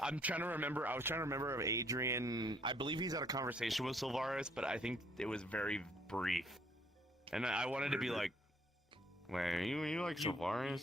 I'm trying to remember. I was trying to remember if Adrian. I believe he's had a conversation with Sylvaris, but I think it was very brief. And I wanted to be like, wait, you like Sylvaris?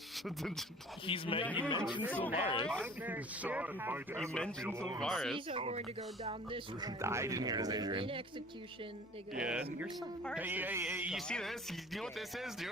he mentioned Sylvaris. Very Inside my He dad left mentioned me alone. Sylvaris. These are going to go down this way. I didn't hear this, Adrian. In execution, they go. Yeah. you're so hard. Hey, you see this? You know what this is? Do you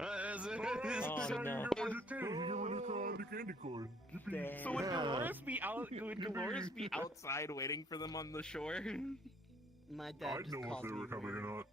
Oh no. Candy corn. So would Dolores be out? Would Dolores be outside waiting for them on the shore? My dad I'd just know if calls they me were coming weird. or not.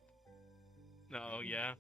No, yeah.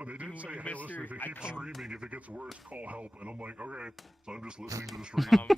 Oh, they did say, hey, Mr. listen, if they keep I call- screaming, if it gets worse, call help. And I'm like, okay. So I'm just listening to the stream.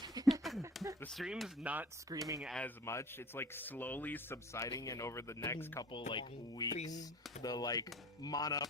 The stream's not screaming as much. It's like slowly subsiding, and over the next couple like weeks, the like mana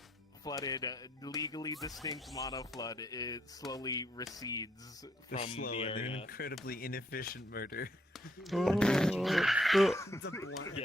flooded, legally distinct mana flood, it slowly recedes The from slow the and area. incredibly inefficient murder. It's a blunt. Yes. It's a blunted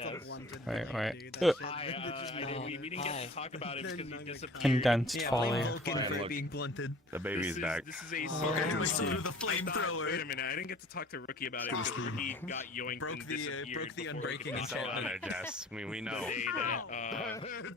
Wait, knife, wait. dude. That shit- Hi, that just we didn't get to talk about it They're because not he gonna disappeared. Condensed Yeah, blame folly. Vulcan for Look. it being blunted. The baby's back. This is a Okay, secret. so the I flamethrower. thought- Wait a minute, I didn't get to talk to Rookie about it because Rookie got yoinked Broke and the, disappeared broke the before we unbreaking could talk Settle about down it. there, Jess. We know. The day that,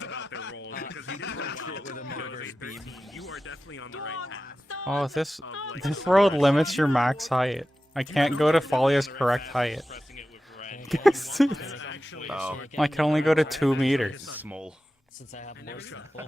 about their roles because he did really well. With a He was metaverse 13. beam. You are definitely on the right path. Oh, this of, like, this road limits your max height. I can't go to Falia's correct height. Pressing it with Ren. Because This is actually Oh. short. I can only go to 2 meters. Small. Since I have I more never people.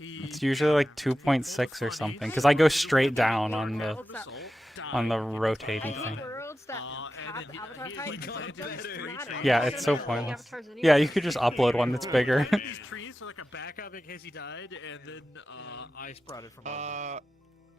It's usually like 2.6 or something, because I go straight down on the rotating thing. Worlds that have avatar types don't matter. Yeah, it's so pointless. Yeah, you could just upload one that's bigger. These trees for like a backup in case he died, and then I sprouted from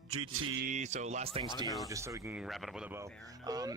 GT. So last things to you, just so we can wrap it up with a bow.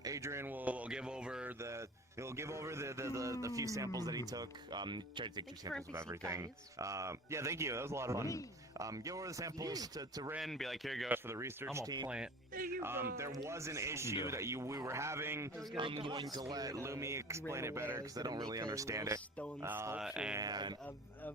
Adrian will give over the. He'll give over the few samples that he took. Try to take 2 samples of everything. Yeah, thank you. That was a lot of fun. Give over the samples to Ren. Be like, here you go for the research team. There was an issue that we were having. I'm going to let Lumi explain it better because I don't really understand it. And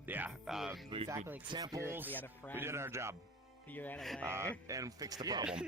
yeah, we samples. We did our job. And fix the problem.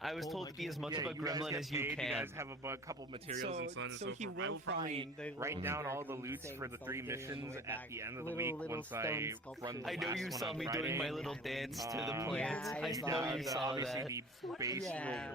I was told to be as much of a gremlin as you can. You guys have a couple materials and so on and so forth. I will probably write down all the loots for the 3 missions at the end of the week once I run the I know you saw me doing my little dance to the plants. I know you saw that. The base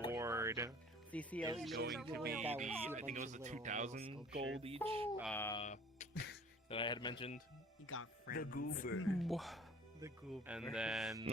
reward is going to be the, I think it was the 2,000 gold each that I had mentioned. You got The goober. And then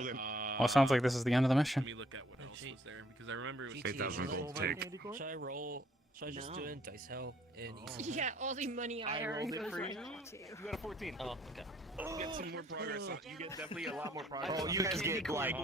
Well, it sounds like this is the end of the mission. let me look at what else was there because I remember it was 8,000 gold take. Should I roll? Should I just do it in dice hell in easy? Yeah, all the money I I earn rolled it goes for right you. back to you. You got a 14. Oh, okay. You get some more progress. You get definitely a lot more progress. Oh, you guys get like.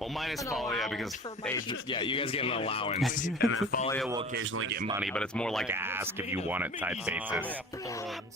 Well, minus An Falia allowance because for my yeah, you guys get an allowance, and then Falia will occasionally get money, but it's more like a ask if you want it type basis.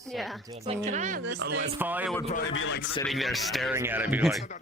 Yeah. It's like, can I have this Otherwise, thing? Falia would probably be like sitting there staring at it, be like,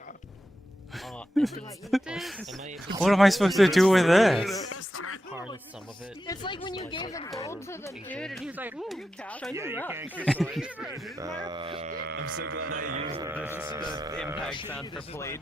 Do I eat this? What am I supposed to do with this? Harness some of it. It's like when you gave the gold to the dude and he's like, ooh, shine Yeah, it you up. can't crystallize it. I'm so glad I used the impact sound for plate.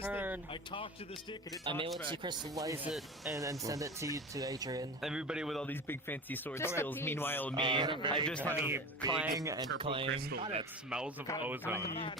Turn. I talked to the stick and it I'm talks able back. to crystallize it and send it to Adrian. Everybody with all these big fancy sword Just a skills. piece. Meanwhile, me, I just have Funny, a big clang and purple clang. crystal that smells of ozone.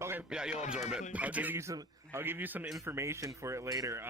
okay, yeah, you'll absorb it. I'll give you some. I'll give you some information for it later.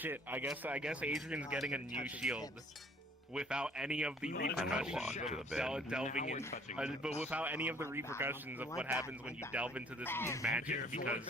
Shit. I guess Adrian's getting a new shield. Without any of the repercussions of delving in, but without any of the repercussions of what happens when you delve into this magic, because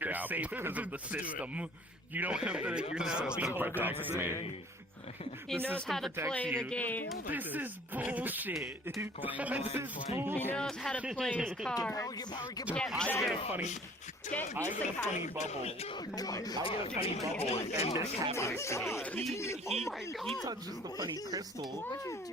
you're safe because of the system. You don't have to. You're not beholden to me. He The knows system how to protects play the you. game. This is bullshit. This is He bullshit. knows how to play his cards. Get I get better. a funny. Get I get a funny isekai. bubble. I get a funny bubble, and this happens to me. He touches the funny crystal,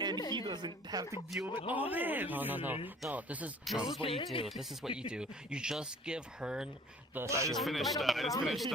and he doesn't have to deal with all this. No. This is what you do. This is what you do. You just give Hearn the. I just finished. I just finished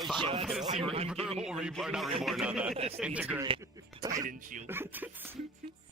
Final Fantasy Reborn, not Reborn, not that. Integrate. Titan shield.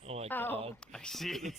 Oh my Oh. god. I see.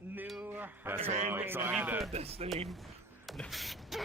New. That's what. So I had to. Destiny. No,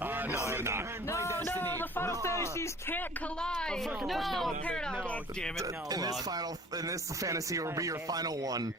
I'm not. No, the Final Fantasies can't collide. No, Paradox. No, damn it, no. In this fantasy, it will be your final one.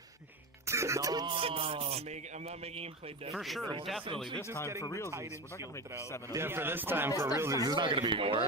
I'm not making him play Destiny. For sure, So definitely. essentially This just time getting for the realsies. Titan We're not gonna shield make out. 7 Yeah, for this time, for real, there's not going to be more.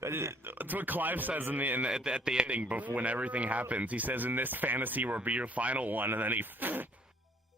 That's what Clive says at the ending, before when everything happens. He says, "In this fantasy, will be your final one," and then he.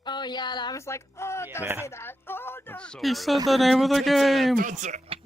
Oh yeah, and I was like, oh, don't Yeah. say that. Oh no. He said the name of the game.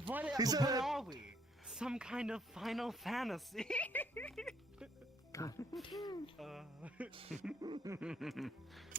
What are we? Some kind of Final Fantasy?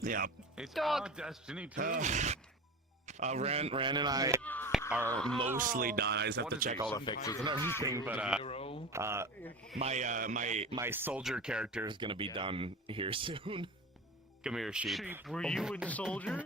Yeah. It's Dog. our destiny too. Ran and I are mostly done. I just have to check all the fixes and everything. But my soldier character is gonna be done here soon. Come here, sheep. Were you in Soldier?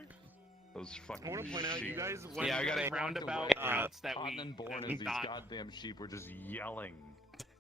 Those fucking I want to point out, you sheep. guys went Yeah, I gotta- these roundabout routes that we and born that as we these thought. goddamn sheep were just yelling.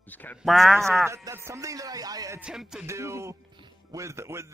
Just kept. That's something that I attempt to do with the. Wait,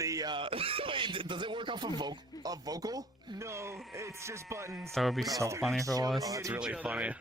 does it work off a vocal? No, it's just buttons. That would be so funny if it was. Oh, that's really funny.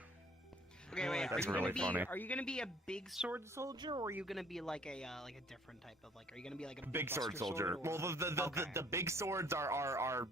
Okay, wait. That's really funny. Are you gonna be a big sword soldier, or are you gonna be like a different type of Are you gonna be like a Big sword buster soldier. or- Well, the big swords are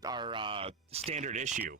standard issue.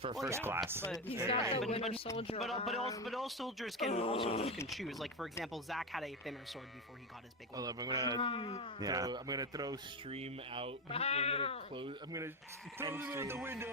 for Well, first yeah, class. But, He's yeah, got the but- Winter but- Soldier but all soldiers can choose. Like for example, Zach had a thinner sword before he got his big one. Hold up, I'm gonna Yeah. I'm gonna throw stream out. I'm gonna close. I'm gonna end stream. the window.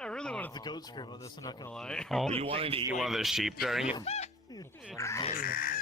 I really wanted the goat scream on this. I'm not gonna lie. Oh. You wanting to eat one of those sheep during it?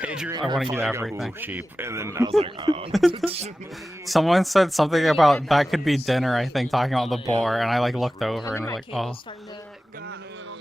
Adrian, I wanna eat Falia go, everything. "Ooh, sheep," and then I was like, oh. Someone said something about that could be dinner, I think, talking about the boar, and I like looked over and was like, oh. Starting to go out a little.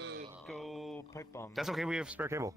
Go pipe bomb. That's okay. We have spare cable.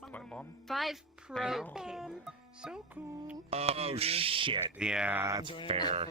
Pipe bomb. 5 Pro cable. So cool. Oh shit! Yeah, that's fair.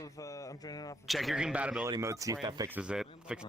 I'm joining off of, Check your compatibility mode. See if that fixes it. Fixes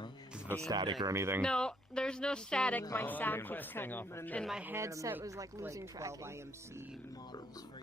the static or anything. No, there's no static. My Oh, sound yeah, keeps thing off cutting, of and my I'm gonna headset make, was like losing 12 tracking. IMC models for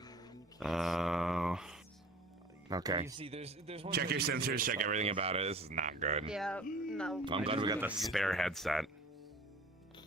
you. Okay. You see, there's one Check your thing you can sensors. do Check everything about it. This is not good. Yeah, no. I'm glad we got the spare headset.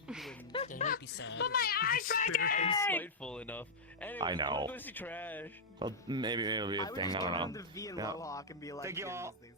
That might be sad. But my eyes I'm tracking! spiteful enough. Anyway, I know. I'm gonna go see trash. Well, maybe it'll be a thing. I don't know. the V and Yeah. Mohawk and be like, Thank you "Here, all." use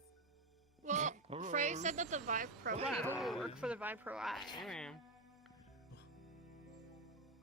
these." Well, Frey said that the Vive Pro cable will work for the Vive Pro Eye.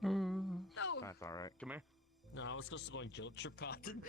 No. That's all right. Come here. No, I was supposed to go and guilt trip Cotton.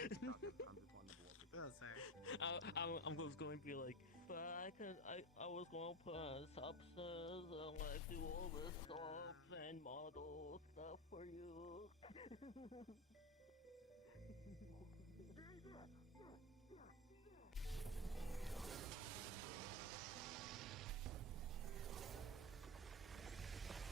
I'm just going to be like, but I was going to put on substance, I want to do all this stuff and model stuff for you.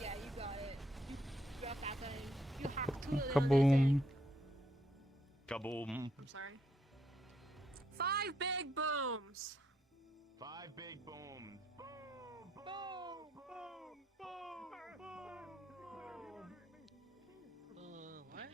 Yeah, you got it. You got that thing. You have to. Kaboom. Kaboom. I'm sorry. 5 big booms. 5 big booms. What?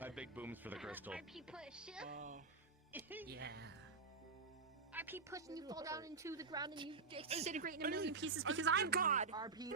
5 big booms for the crystal. RP push. Yeah. RP push and you fall down into the ground and you disintegrate in a million pieces because I'm God. RP,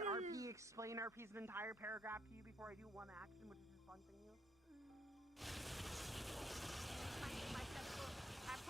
explain RP's entire paragraph to you before I do one action, which is just punching you.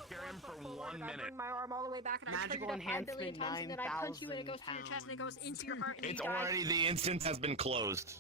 Scare him for 1 I minute. bring my arm all the way back and I Magical triggered it 5 billion enhancement, times and then I punch you and it goes through your 9,000 chest and it goes into your heart and It's you die. already the instance has been closed.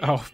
Oh.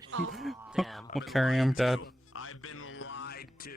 Damn. I'll carry him dead. I've been lied to.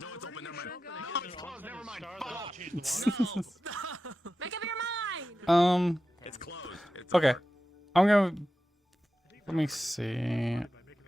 No, it's open. Never mind. Go. No, it's closed. Never mind. No. Make up your mind. It's closed. It's Okay. over. I'm gonna. Let me see. Yeah,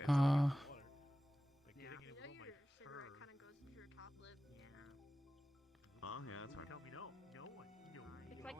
your cigarette kind of goes into your top lip. Oh, yeah, that's fine. Tell me no. No one. No one. It's like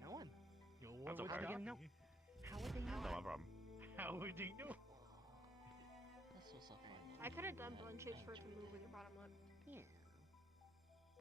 No one. No one That's would okay. stop No. me. How would they know? No problem. How would they know? That's so fun. I could have done blend shapes for it to move with your bottom lip.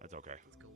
That's okay. Let's go.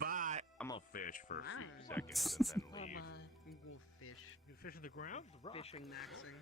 Bye. I'm gonna fish for a few Bye. seconds and then leave. Google fish. You fish in the ground? The rock. Fishing maxing.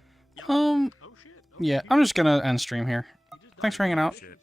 Oh shit. Okay. Yeah, I'm just gonna end stream here. You just Thanks for died. hanging out. Okay.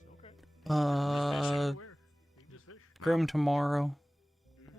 Uh, You just fish. Grim tomorrow.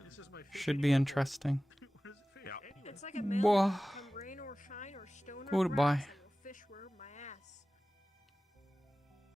This is my fish Should be interesting. Where does it fish? Yep. Anywhere. It's like a male Whoa. from rain or shine or stone or Goodbye. grass.